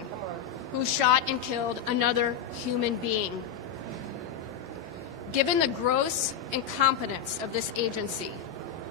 who shot and killed another human being. Given the gross incompetence of this agency,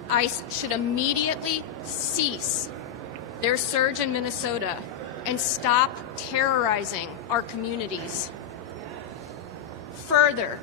ICE should immediately cease their surge in Minnesota and stop terrorizing our communities. Further,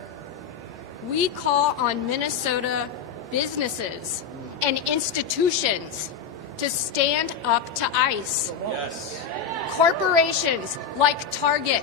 we call on Minnesota businesses and institutions to stand up to ICE. Yes. Corporations like Target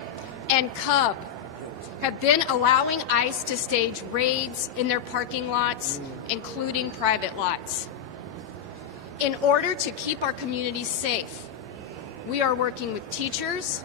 and Cub have been allowing ICE to stage raids in their parking lots, including private lots. In order to keep our communities safe, we are working with teachers,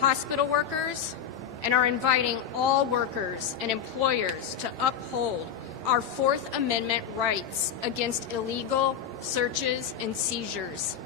hospital workers, and are inviting all workers and employers to uphold our Fourth Amendment rights against illegal searches and seizures.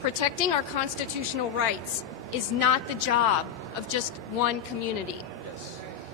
Protecting our constitutional rights is not the job of just one community.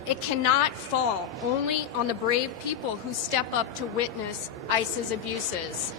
It cannot fall only on the brave people who step up to witness ICE's abuses.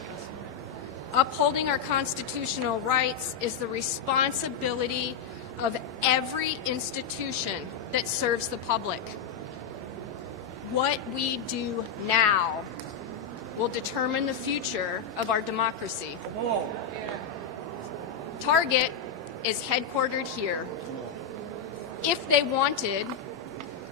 Upholding our constitutional rights is the responsibility of every institution that serves the public. What we do now will determine the future of our democracy. Target is headquartered here. If they wanted,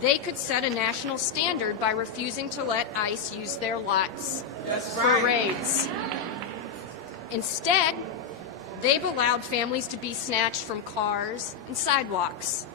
they could set a national standard by refusing to let ICE use their lots for raids. Instead, they've allowed families to be snatched from cars and sidewalks.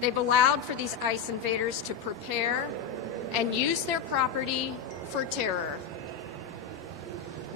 They've allowed for these ICE invaders to prepare and use their property for terror.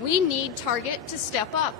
We need Target to step up.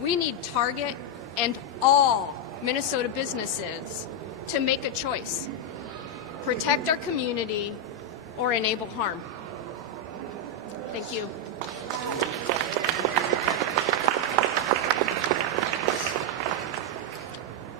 We need Target and all Minnesota businesses to make a choice. Protect our community or enable harm. Thank you.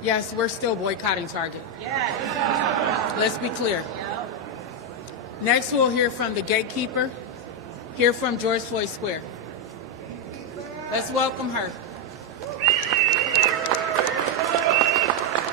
Yes, we're still boycotting Target. Yes. Let's be clear. Next, we'll hear from the gatekeeper, hear from George Floyd Square. Let's welcome her.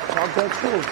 Talk that truth.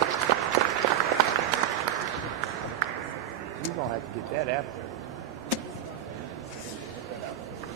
You're going to have to get that after.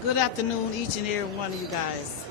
Good afternoon, each and every one of you guys.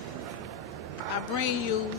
I bring you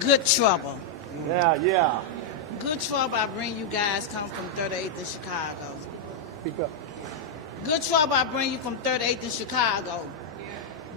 good trouble. Yeah. Good trouble I bring you guys come from 38th in Chicago. Speak up. Good trouble I bring you from 38th in Chicago.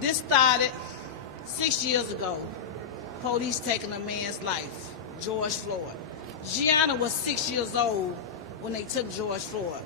This started 6 years ago. Police taking a man's life, George Floyd. Gianna was 6 years old when they took George Floyd.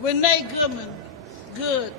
Renee Good,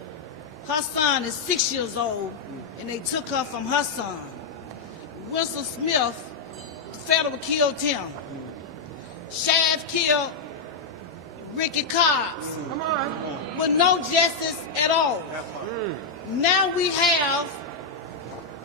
her son is 6 years old, and they took her from her son. Winston Smith, the federal killed him. Shaft killed Ricky Cobbs. Come on. With no justice at all. Now we have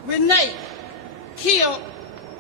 Renee killed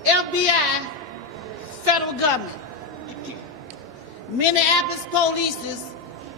FBI federal government. Minneapolis police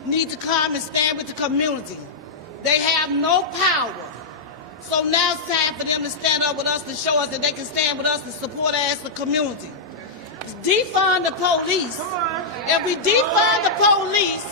need to come and stand with the community. They have no power. So now it's time for them to stand up with us to show us that they can stand with us to support us as the community. Defund the police. If we defund the police,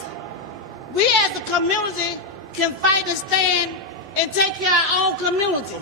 we as a community can fight and stand and take care of our own community.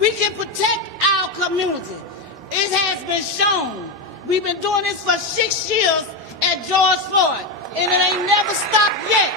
We can protect our community. It has been shown We've been doing this for 6 years at George Floyd, and it ain't never stopped yet.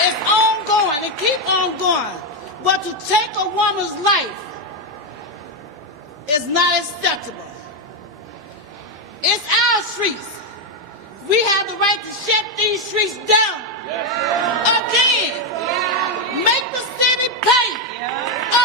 It's ongoing. It keep on going. But to take a woman's life is not acceptable. It's our streets. We have the right to shut these streets down. Again. Make the city pay.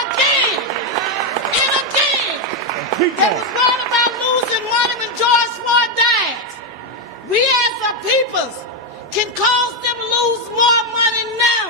Again. And again. They was worried about losing money when George Floyd died. We as a peoples can cause them to lose more money now.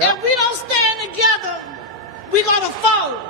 If we don't stand together, we're going to fall.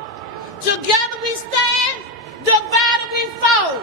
Together we stand, divided we fall.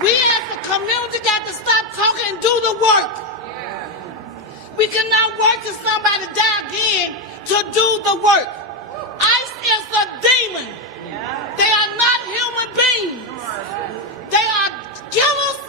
We as a community got to stop talking and do the work. We cannot wait till somebody die again to do the work. ICE is a demon. They are not human beings. They are killers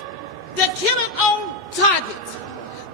that kill it on target.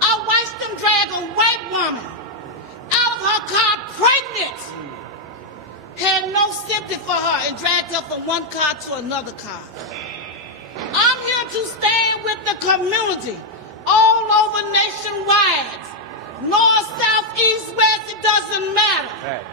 I watched them drag a white woman out of her car pregnant. Had no sympathy for her and dragged her from one car to another car. I'm here to stand with the community all over nationwide. North, south, east, west, it doesn't matter. Right.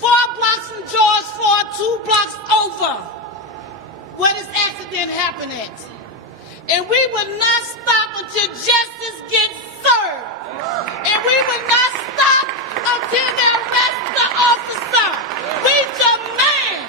4 blocks from George Floyd, 2 blocks over where this accident happened at. And we will not stop until justice gets served. And we will not stop until they arrest the officer. We demand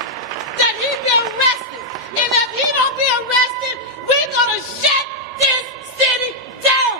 that he be arrested. And if he don't be arrested, we're going to shut this city down.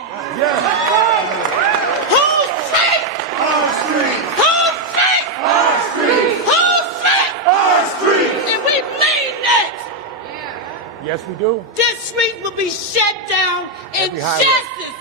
Whose street? Our street. Whose street? Our street. Whose street? Our street. And we mean that. Yes, we do. This street will be shut down and justice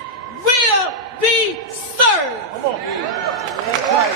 will be served. Come on. That's right.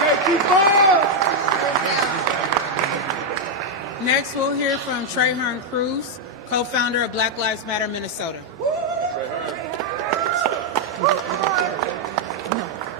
Hey, keep on. Next, we'll hear from Trahern Cruz, co-founder of Black Lives Matter Minnesota.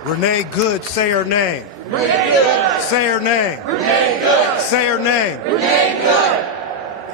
Renee Good, say her name. Renee Good. Say her name. Renee Good. Say her name. Renee Good.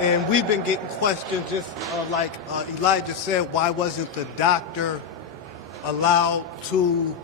And we've been getting questions just like Elijah said, why wasn't the doctor allowed to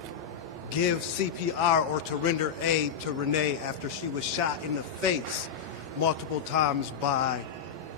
give CPR or to render aid to Renee after she was shot in the face multiple times by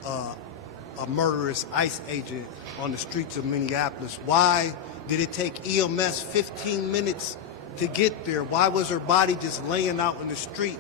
a murderous ICE agent on the streets of Minneapolis? Why did it take EMS 15 minutes to get there? Why was her body just laying out in the street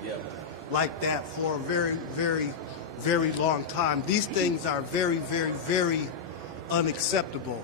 like that for a very, very, very long time? These things are very, very, very unacceptable.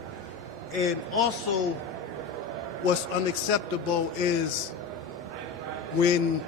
And also, what's unacceptable is when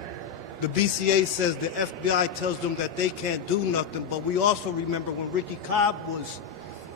the BCA says the FBI tells them that they can't do nothing, but we also remember when Ricky Cobb was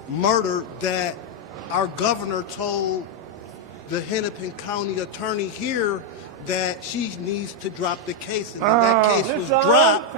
murdered that our governor told the Hennepin County attorney here that she needs to drop the case. And that case was dropped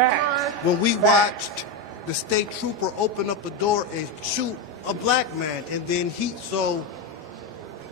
when we watched the state trooper open up a door and shoot a black man. And then so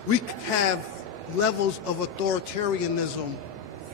we have levels of authoritarianism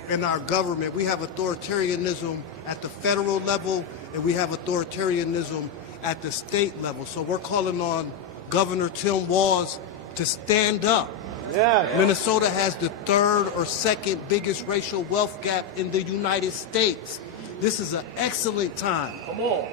in our government. We have authoritarianism at the federal level, and we have authoritarianism at the state level. So we're calling on Governor Tim Walz to stand up. Minnesota has the 3rd or 2nd biggest racial wealth gap in the United States. This is an excellent time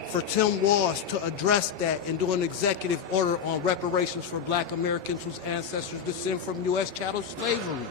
for Tim Walz to address that and do an executive order on reparations for black Americans whose ancestors descend from U.S. chattel slavery.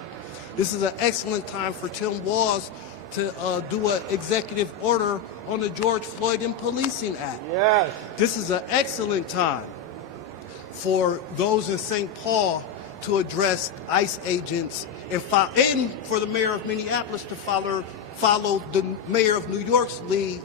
This is an excellent time for Tim Walz to do an executive order on the George Floyd and Policing Act. This is an excellent time for those in St. Paul to address ICE agents and for the mayor of Minneapolis to follow the mayor of New York's lead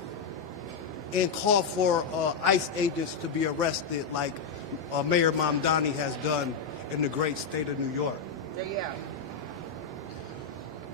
and call for ICE agents to be arrested like Mayor Mamdani has done in the great state of New York.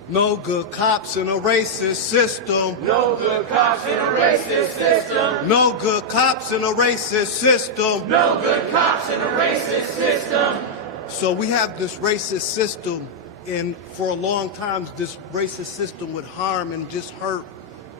No good cops in a racist system. No good cops in a racist system. No good cops in a racist system. No good cops in a racist system. So we have this racist system, and for a long time, this racist system would harm and just hurt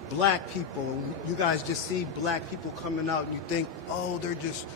black people. You guys just see black people coming out and you think, oh, they're just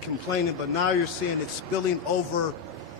complaining, but now you're seeing it spilling over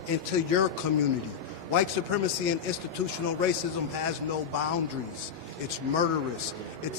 into your community. White supremacy and institutional racism has no boundaries. It's murderous. It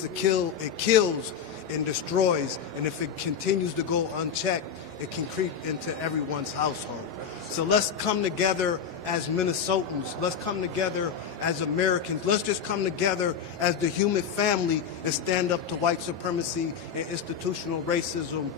kills and destroys, and if it continues to go unchecked, it can creep into everyone's household. So let's come together as Minnesotans. Let's come together as Americans. Let's just come together as the human family and stand up to white supremacy and institutional racism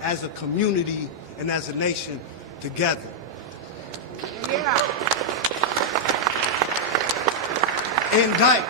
as a community and as a nation together. Yeah. Indict,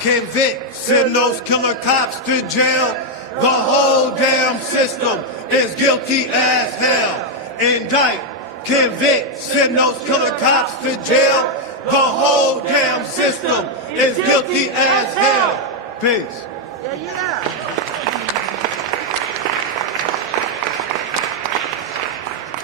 convict, send those killer cops to jail. The whole damn system is guilty as hell. Indict, convict, send those killer cops to jail. The whole damn system is guilty as hell. Peace.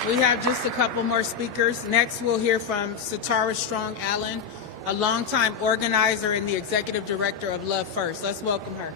We have just a couple more speakers. Next, we'll hear from Satara Strong Allen, a longtime organizer and the executive director of Love First. Let's welcome her.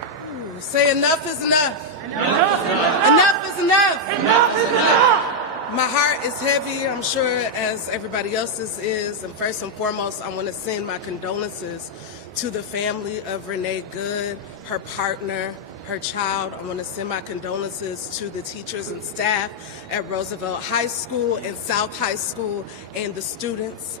Say enough is enough. Enough is enough. Enough is enough. My heart is heavy, I'm sure, as everybody else's is. And first and foremost, I want to send my condolences to the family of Renee Good, her partner, her child. I want to send my condolences to the teachers and staff at Roosevelt High School and South High School and the students.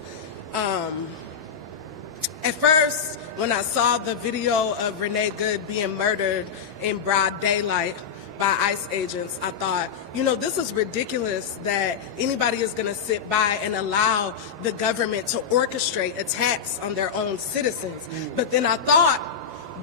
At first, when I saw the video of Renee Good being murdered in broad daylight by ICE agents, I thought, you know, this is ridiculous that anybody is going to sit by and allow the government to orchestrate attacks on their own citizens. But then I thought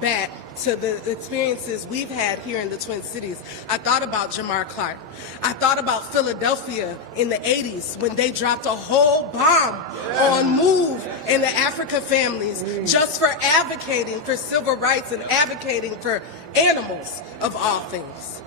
back to the experiences we've had here in the Twin Cities. I thought about Jamar Clark. I thought about Philadelphia in the 80s when they dropped a whole bomb on MOVE and the Africa families just for advocating for civil rights and advocating for animals of all things.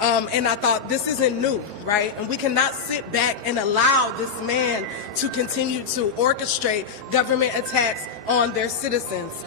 And I thought, this isn't new, right? And we cannot sit back and allow this man to continue to orchestrate government attacks on their citizens.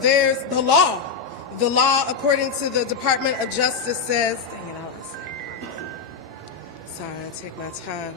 There's the law. The law, according to the Department of Justice, says, sorry, I take my time.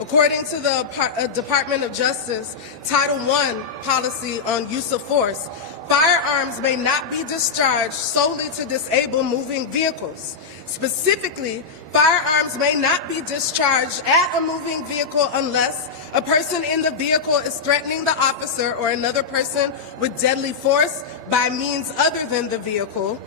According to the Department of Justice, Title I policy on use of force, firearms may not be discharged solely to disable moving vehicles. Specifically, firearms may not be discharged at a moving vehicle unless a person in the vehicle is threatening the officer or another person with deadly force by means other than the vehicle,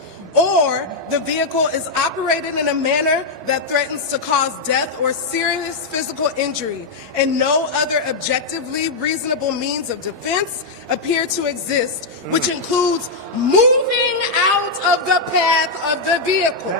or the vehicle is operated in a manner that threatens to cause death or serious physical injury, and no other objectively reasonable means of defense appear to exist, which includes moving out of the path of the vehicle.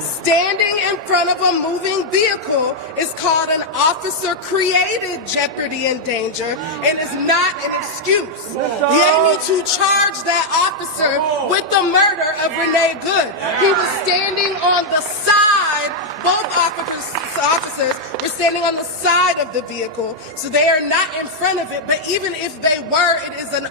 Standing in front of a moving vehicle is called an officer-created jeopardy and danger and is not an excuse. They need to charge that officer with the murder of Renee Good. He was standing on the side, both officers were standing on the side of the vehicle, so they are not in front of it, but even if they were, it is an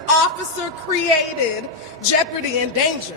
officer-created jeopardy and danger.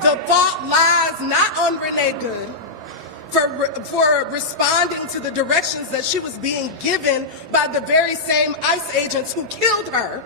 The fault lies not on Renee Good for responding to the directions that she was being given by the very same ICE agents who killed her.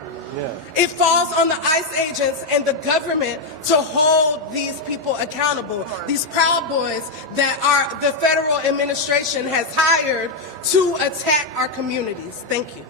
It falls on the ICE agents and the government to hold these people accountable, these Proud Boys that the federal administration has hired to attack our communities. Thank you.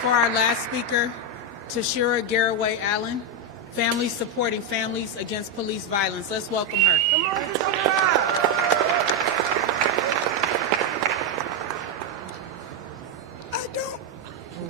For our last speaker, Tashira Garraway Allen, Families Supporting Families Against Police Violence. Let's welcome her.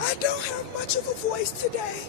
I don't have much of a voice today,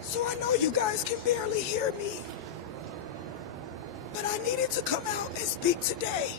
so I know you guys can barely hear me. But I needed to come out and speak today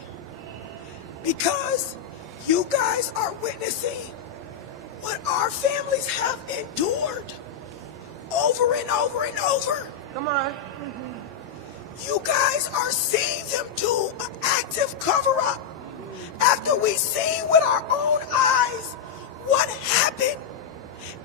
because you guys are witnessing what our families have endured over and over and over. Come on. You guys are seeing them do an active cover-up after we seen with our own eyes what happened.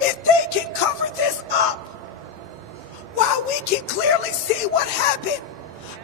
If they can cover this up while we can clearly see what happened,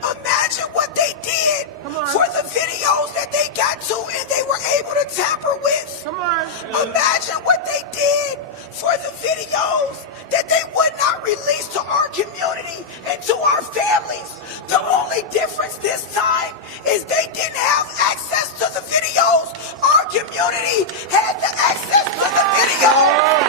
imagine what they did for the videos that they got to and they were able to tamper with. Imagine what they did for the videos that they would not release to our community and to our families. The only difference this time is they didn't have access to the videos. Our community had the access to the videos.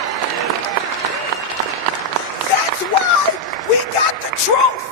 That's why we got the truth.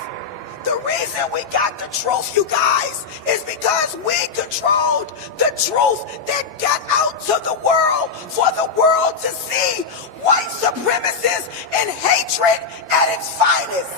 The reason we got the truth, you guys, is because we controlled the truth that got out to the world for the world to see white supremacists and hatred at its finest.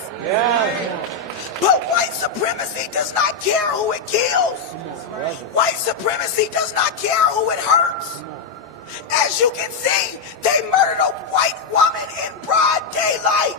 But white supremacy does not care who it kills. White supremacy does not care who it hurts. As you can see, they murdered a white woman in broad daylight.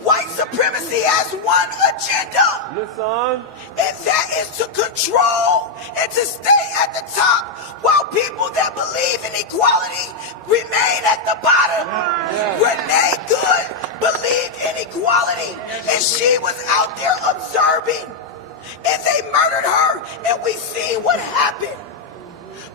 White supremacy has one agenda, and that is to control and to stay at the top while people that believe in equality remain at the bottom. Renee Good believed in equality, and she was out there observing, and they murdered her, and we see what happened.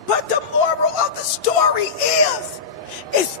But the moral of the story is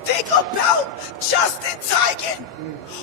think about Justin Tigan,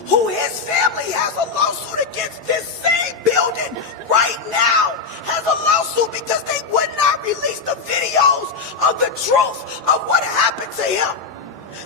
who his family has a lawsuit against this same building right now, has a lawsuit because they would not release the videos of the truth of what happened to him.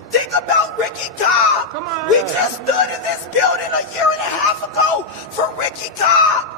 Think about Ricky Cobb. We just stood in this building a year and a half ago for Ricky Cobb.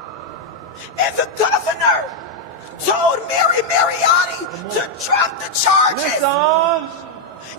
And the governor told Mary Mariani to drop the charges.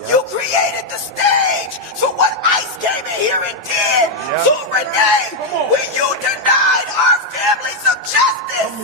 You created the stage for what ICE came in here and did to Renee when you denied our families of justice.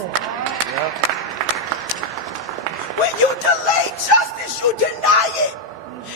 When you delay justice, you deny it.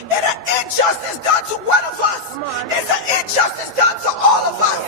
And an injustice done to one of us is an injustice done to all of us.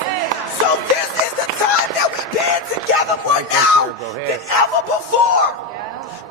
So this is the time that we band together more now than ever before.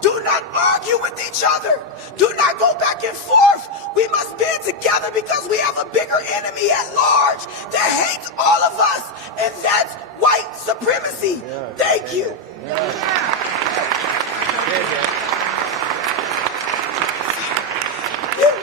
Do not argue with each other. Do not go back and forth. We must band together because we have a bigger enemy at large that hates all of us, and that's white supremacy. Thank you.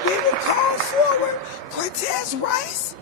We will call forward Cortez Rice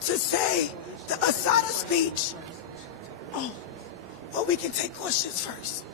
to say the Asada speech. Oh, well, we can take questions first.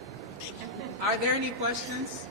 Are there any questions?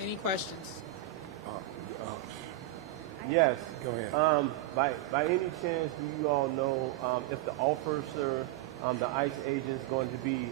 Any questions? Yes. Go ahead. By any chance, do you all know if the officer, the ICE agent, is going to be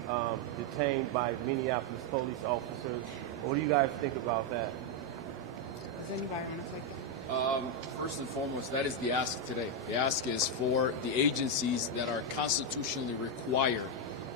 detained by Minneapolis police officers? What do you guys think about that? Does anybody want to take it? First and foremost, that is the ask today. The ask is for the agencies that are constitutionally required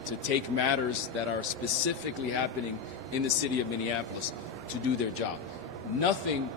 to take matters that are specifically happening in the city of Minneapolis to do their job. Nothing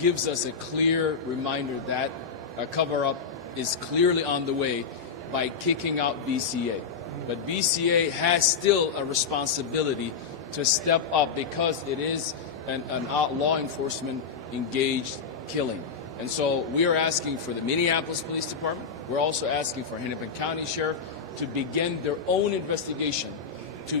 gives us a clear reminder that a cover-up is clearly on the way by kicking out BCA. But BCA has still a responsibility to step up because it is an law enforcement engaged killing. And so we are asking for the Minneapolis Police Department. We're also asking for Hennepin County Sheriff to begin their own investigation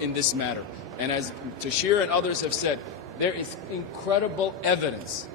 in this matter. And as Tashir and others have said, there is incredible evidence,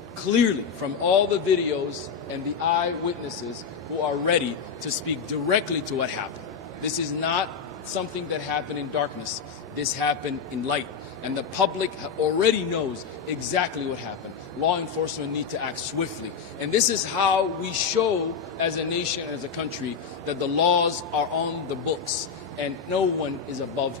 clearly from all the videos and the eyewitnesses who are ready to speak directly to what happened. This is not something that happened in darkness. This happened in light. And the public already knows exactly what happened. Law enforcement need to act swiftly. And this is how we show as a nation, as a country, that the laws are on the books and no one is above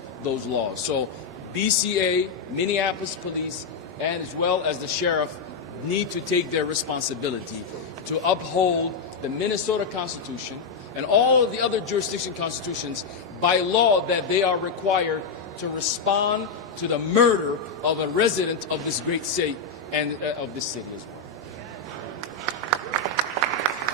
those laws. So BCA, Minneapolis Police, and as well as the sheriff need to take their responsibility to uphold the Minnesota Constitution and all of the other jurisdiction constitutions by law that they are required to respond to the murder of a resident of this great state and of this city as well.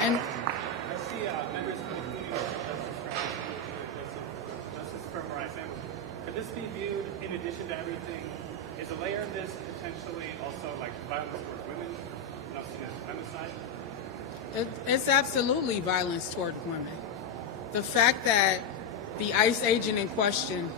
And It's absolutely violence toward women. The fact that the ICE agent in question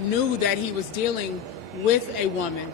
knew that he was dealing with a woman,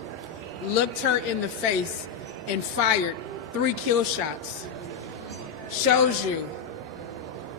looked her in the face, and fired 3 kill shots shows you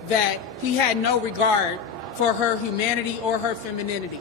that he had no regard for her humanity or her femininity.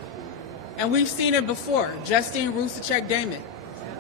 And we've seen it before. Justine Rusacek-Damon,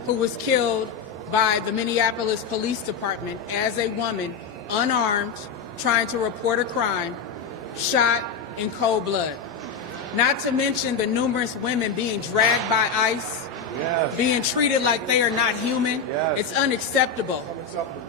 who was killed by the Minneapolis Police Department as a woman, unarmed, trying to report a crime, shot in cold blood. Not to mention the numerous women being dragged by ICE, being treated like they are not human. It's unacceptable.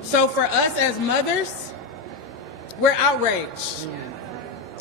So for us as mothers, we're outraged.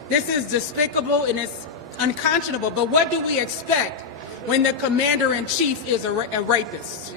This is despicable and it's unconscionable. But what do we expect when the commander-in-chief is a rapist?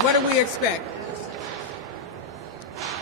What do we expect?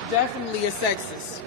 Definitely a sexist.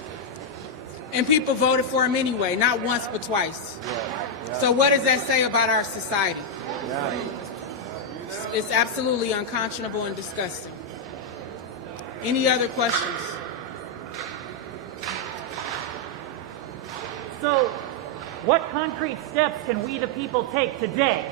And people voted for him anyway, not once but twice. So what does that say about our society? It's absolutely unconscionable and disgusting. Any other questions? So, what concrete steps can we the people take today?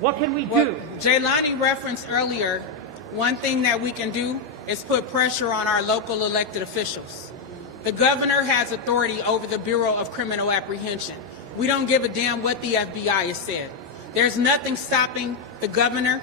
What can we do? Well, Jaylani referenced earlier, one thing that we can do is put pressure on our local elected officials. The governor has authority over the Bureau of Criminal Apprehension. We don't give a damn what the FBI has said. There's nothing stopping the governor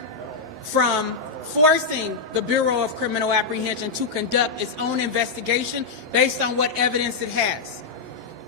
from forcing the Bureau of Criminal Apprehension to conduct its own investigation based on what evidence it has.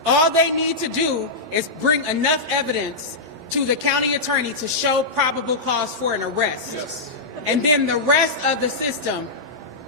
All they need to do is bring enough evidence to the county attorney to show probable cause for an arrest. And then the rest of the system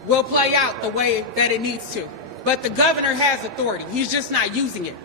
will play out the way that it needs to. But the governor has authority. He's just not using it.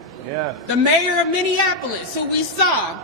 The mayor of Minneapolis, who we saw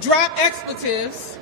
drop expletives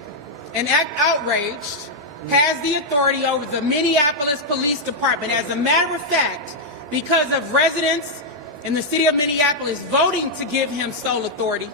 and act outraged, has the authority over the Minneapolis Police Department. As a matter of fact, because of residents in the city of Minneapolis voting to give him sole authority,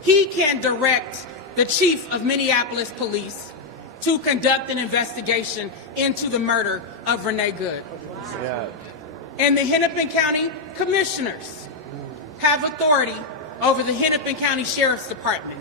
he can direct the chief of Minneapolis Police to conduct an investigation into the murder of Renee Good. And the Hennepin County commissioners have authority over the Hennepin County Sheriff's Department.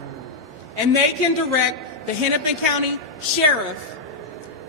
And they can direct the Hennepin County Sheriff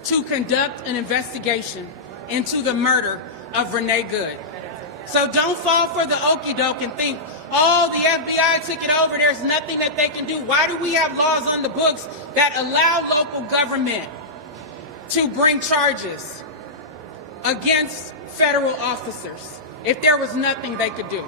to conduct an investigation into the murder of Renee Good. So don't fall for the okie doke and think, oh, the FBI took it over, there's nothing that they can do. Why do we have laws on the books that allow local government to bring charges against federal officers if there was nothing they could do?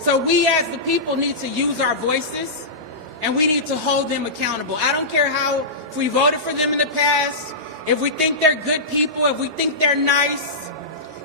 So we as the people need to use our voices and we need to hold them accountable. I don't care how, if we voted for them in the past, if we think they're good people, if we think they're nice.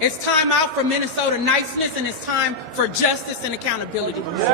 It's time out for Minnesota niceness, and it's time for justice and accountability. Period. We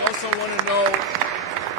also want to know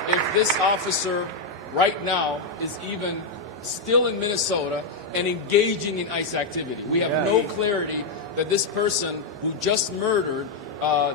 if this officer right now is even still in Minnesota and engaging in ICE activity. We have no clarity that this person who just murdered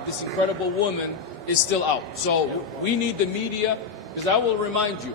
this incredible woman is still out. So we need the media, because I will remind you,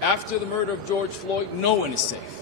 after the murder of George Floyd, no one is safe.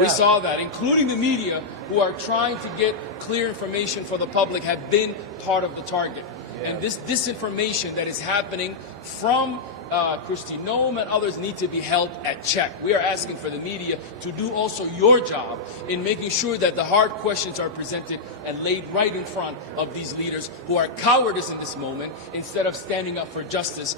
We saw that, including the media, who are trying to get clear information for the public, have been part of the target. And this disinformation that is happening from Kristi Noem and others need to be held at check. We are asking for the media to do also your job in making sure that the hard questions are presented and laid right in front of these leaders who are cowardice in this moment instead of standing up for justice,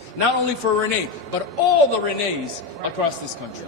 not only for Renee, but all the Renees across this country.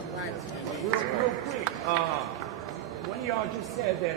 Real quick, one of y'all just said that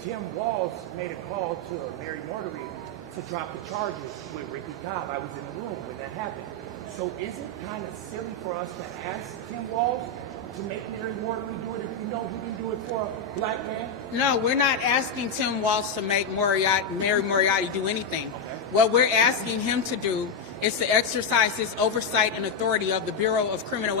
Tim Walz made a call to Mary Mortery to drop the charges with Ricky Cobb. I was in the room when that happened. So is it kind of silly for us to ask Tim Walz to make Mary Mortery do it if we know he didn't do it for a black man? No, we're not asking Tim Walz to make Mary Moriarty do anything. Okay. What we're asking him to do is to exercise his oversight and authority of the Bureau of Criminal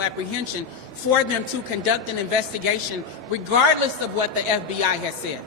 Apprehension for them to conduct an investigation regardless of what the FBI has said.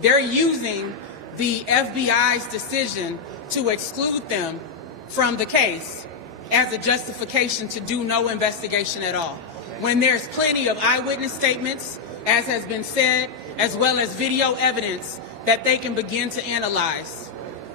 They're using the FBI's decision to exclude them from the case as a justification to do no investigation at all, when there's plenty of eyewitness statements, as has been said, as well as video evidence that they can begin to analyze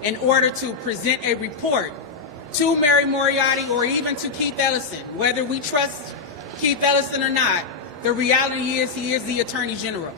in order to present a report to Mary Moriarty or even to Keith Ellison. Whether we trust Keith Ellison or not, the reality is he is the Attorney General,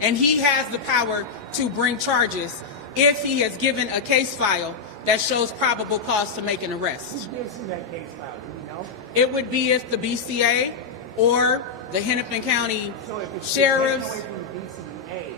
and he has the power to bring charges if he has given a case file that shows probable cause to make an arrest. Who gives him that case file? Do we know? It would be if the BCA or the Hennepin County sheriffs. So if it's taken away from the BCA,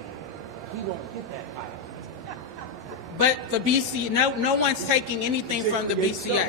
he won't get that file. But the BCA, no one's taking anything from the BCA.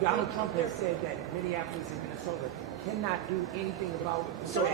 Donald Trump has said that Minneapolis and Minnesota cannot do anything about it. So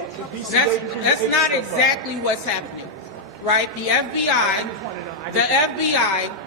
That's not exactly what's happening, right? The FBI,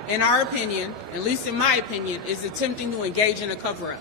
in our opinion, at least in my opinion, is attempting to engage in a cover-up,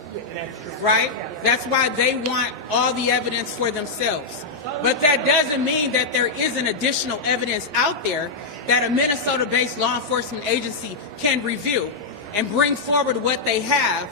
right? That's why they want all the evidence for themselves. But that doesn't mean that there isn't additional evidence out there that a Minnesota-based law enforcement agency can review and bring forward what they have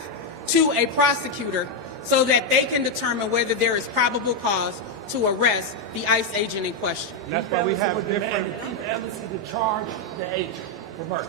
to a prosecutor so that they can determine whether there is probable cause to arrest the ICE agent in question. And that's why we have different evidence to charge the agent for murder.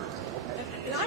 And I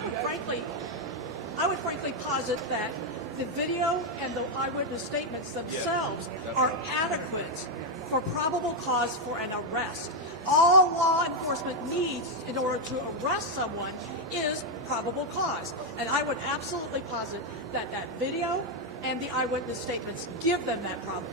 would frankly posit that the video and the eyewitness statements themselves are adequate for probable cause for an arrest. All law enforcement needs in order to arrest someone is probable cause. And I would absolutely posit that that video and the eyewitness statements give them that probable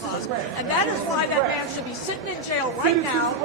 cause. And that is why that man should be sitting in jail right now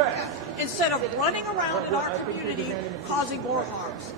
instead of running around in our community causing more harms.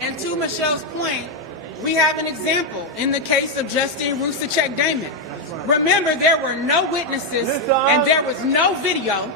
And to Michelle's point, we have an example in the case of Justine Rusacek Damon. Remember, there were no witnesses and there was no video,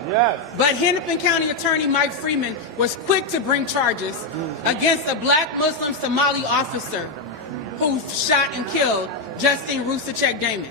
but Hennepin County Attorney Mike Freeman was quick to bring charges against a black Muslim Somali officer who shot and killed Justine Rusacek Damon.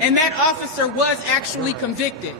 And that officer was actually convicted.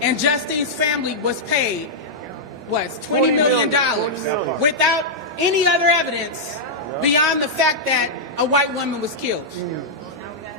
And Justine's family was paid, $20 million without any other evidence beyond the fact that a white woman was killed.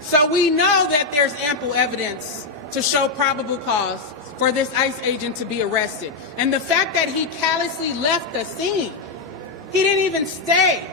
So we know that there's ample evidence to show probable cause for this ICE agent to be arrested. And the fact that he callously left the scene, he didn't even stay.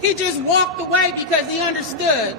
He just walked away because he understood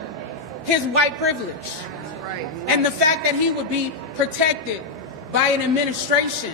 his white privilege. And the fact that he would be protected by an administration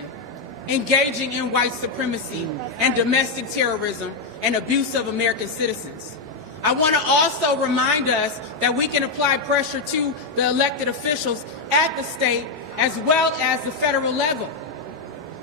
engaging in white supremacy and domestic terrorism and abuse of American citizens. I want to also remind us that we can apply pressure to the elected officials at the state as well as the federal level.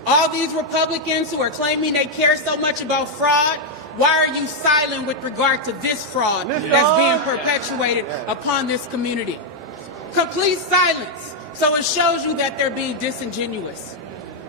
All these Republicans who are claiming they care so much about fraud, why are you silent with regard to this fraud that's being perpetuated upon this community? Complete silence. So it shows you that they're being disingenuous.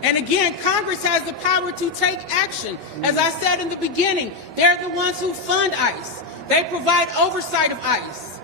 And again, Congress has the power to take action. As I said in the beginning, they're the ones who fund ICE. They provide oversight of ICE.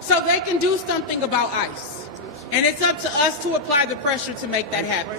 So they can do something about ICE. And it's up to us to apply the pressure to make that happen.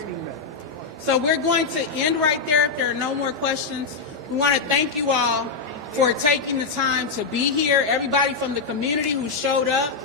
So we're going to end right there if there are no more questions. We want to thank you all for taking the time to be here. Everybody from the community who showed up,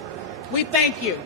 we thank you.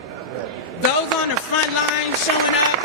Those on the front line showing up,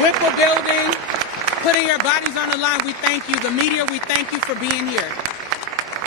Whipple building, putting your bodies on the line, we thank you. The media, we thank you for being here.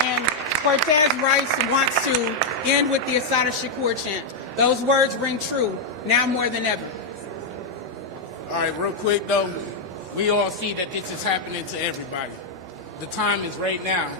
And Cortez Rice wants to end with the Assata Shakur chant. Those words ring true now more than ever. All right, real quick though, we all see that this is happening to everybody. The time is right now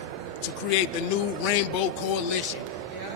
to create the new Rainbow Coalition.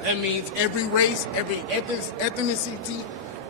That means every race, every ethnicity,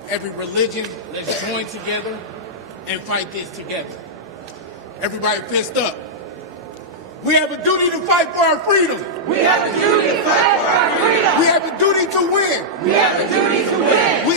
every religion, let's join together and fight this together. Everybody fist up. We have a duty to fight for our freedom. We have a duty to fight for our freedom. We have a duty to win. We have a duty to win.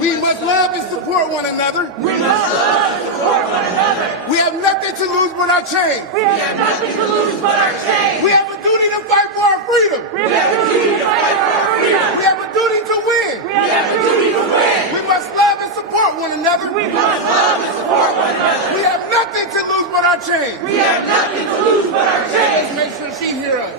We must love and support one another. We must love and support one another. We have nothing to lose but our chains. We have nothing to lose but our chains. We have a duty to fight for our freedom. We have a duty to fight for our freedom. We have a duty to win. We have a duty to win. We must love and support one another. We must love and support one another. We have nothing to lose but our chains. We have nothing to lose but our chains. Let's make sure she hears us.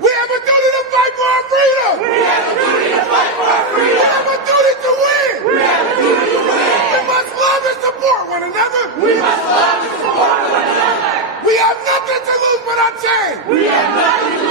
We have a duty to fight for our freedom. We have a duty to fight for our freedom. We have a duty to win. We have a duty to win. We must love and support one another. We must love and support one another. We have nothing to lose but our chain. We have nothing to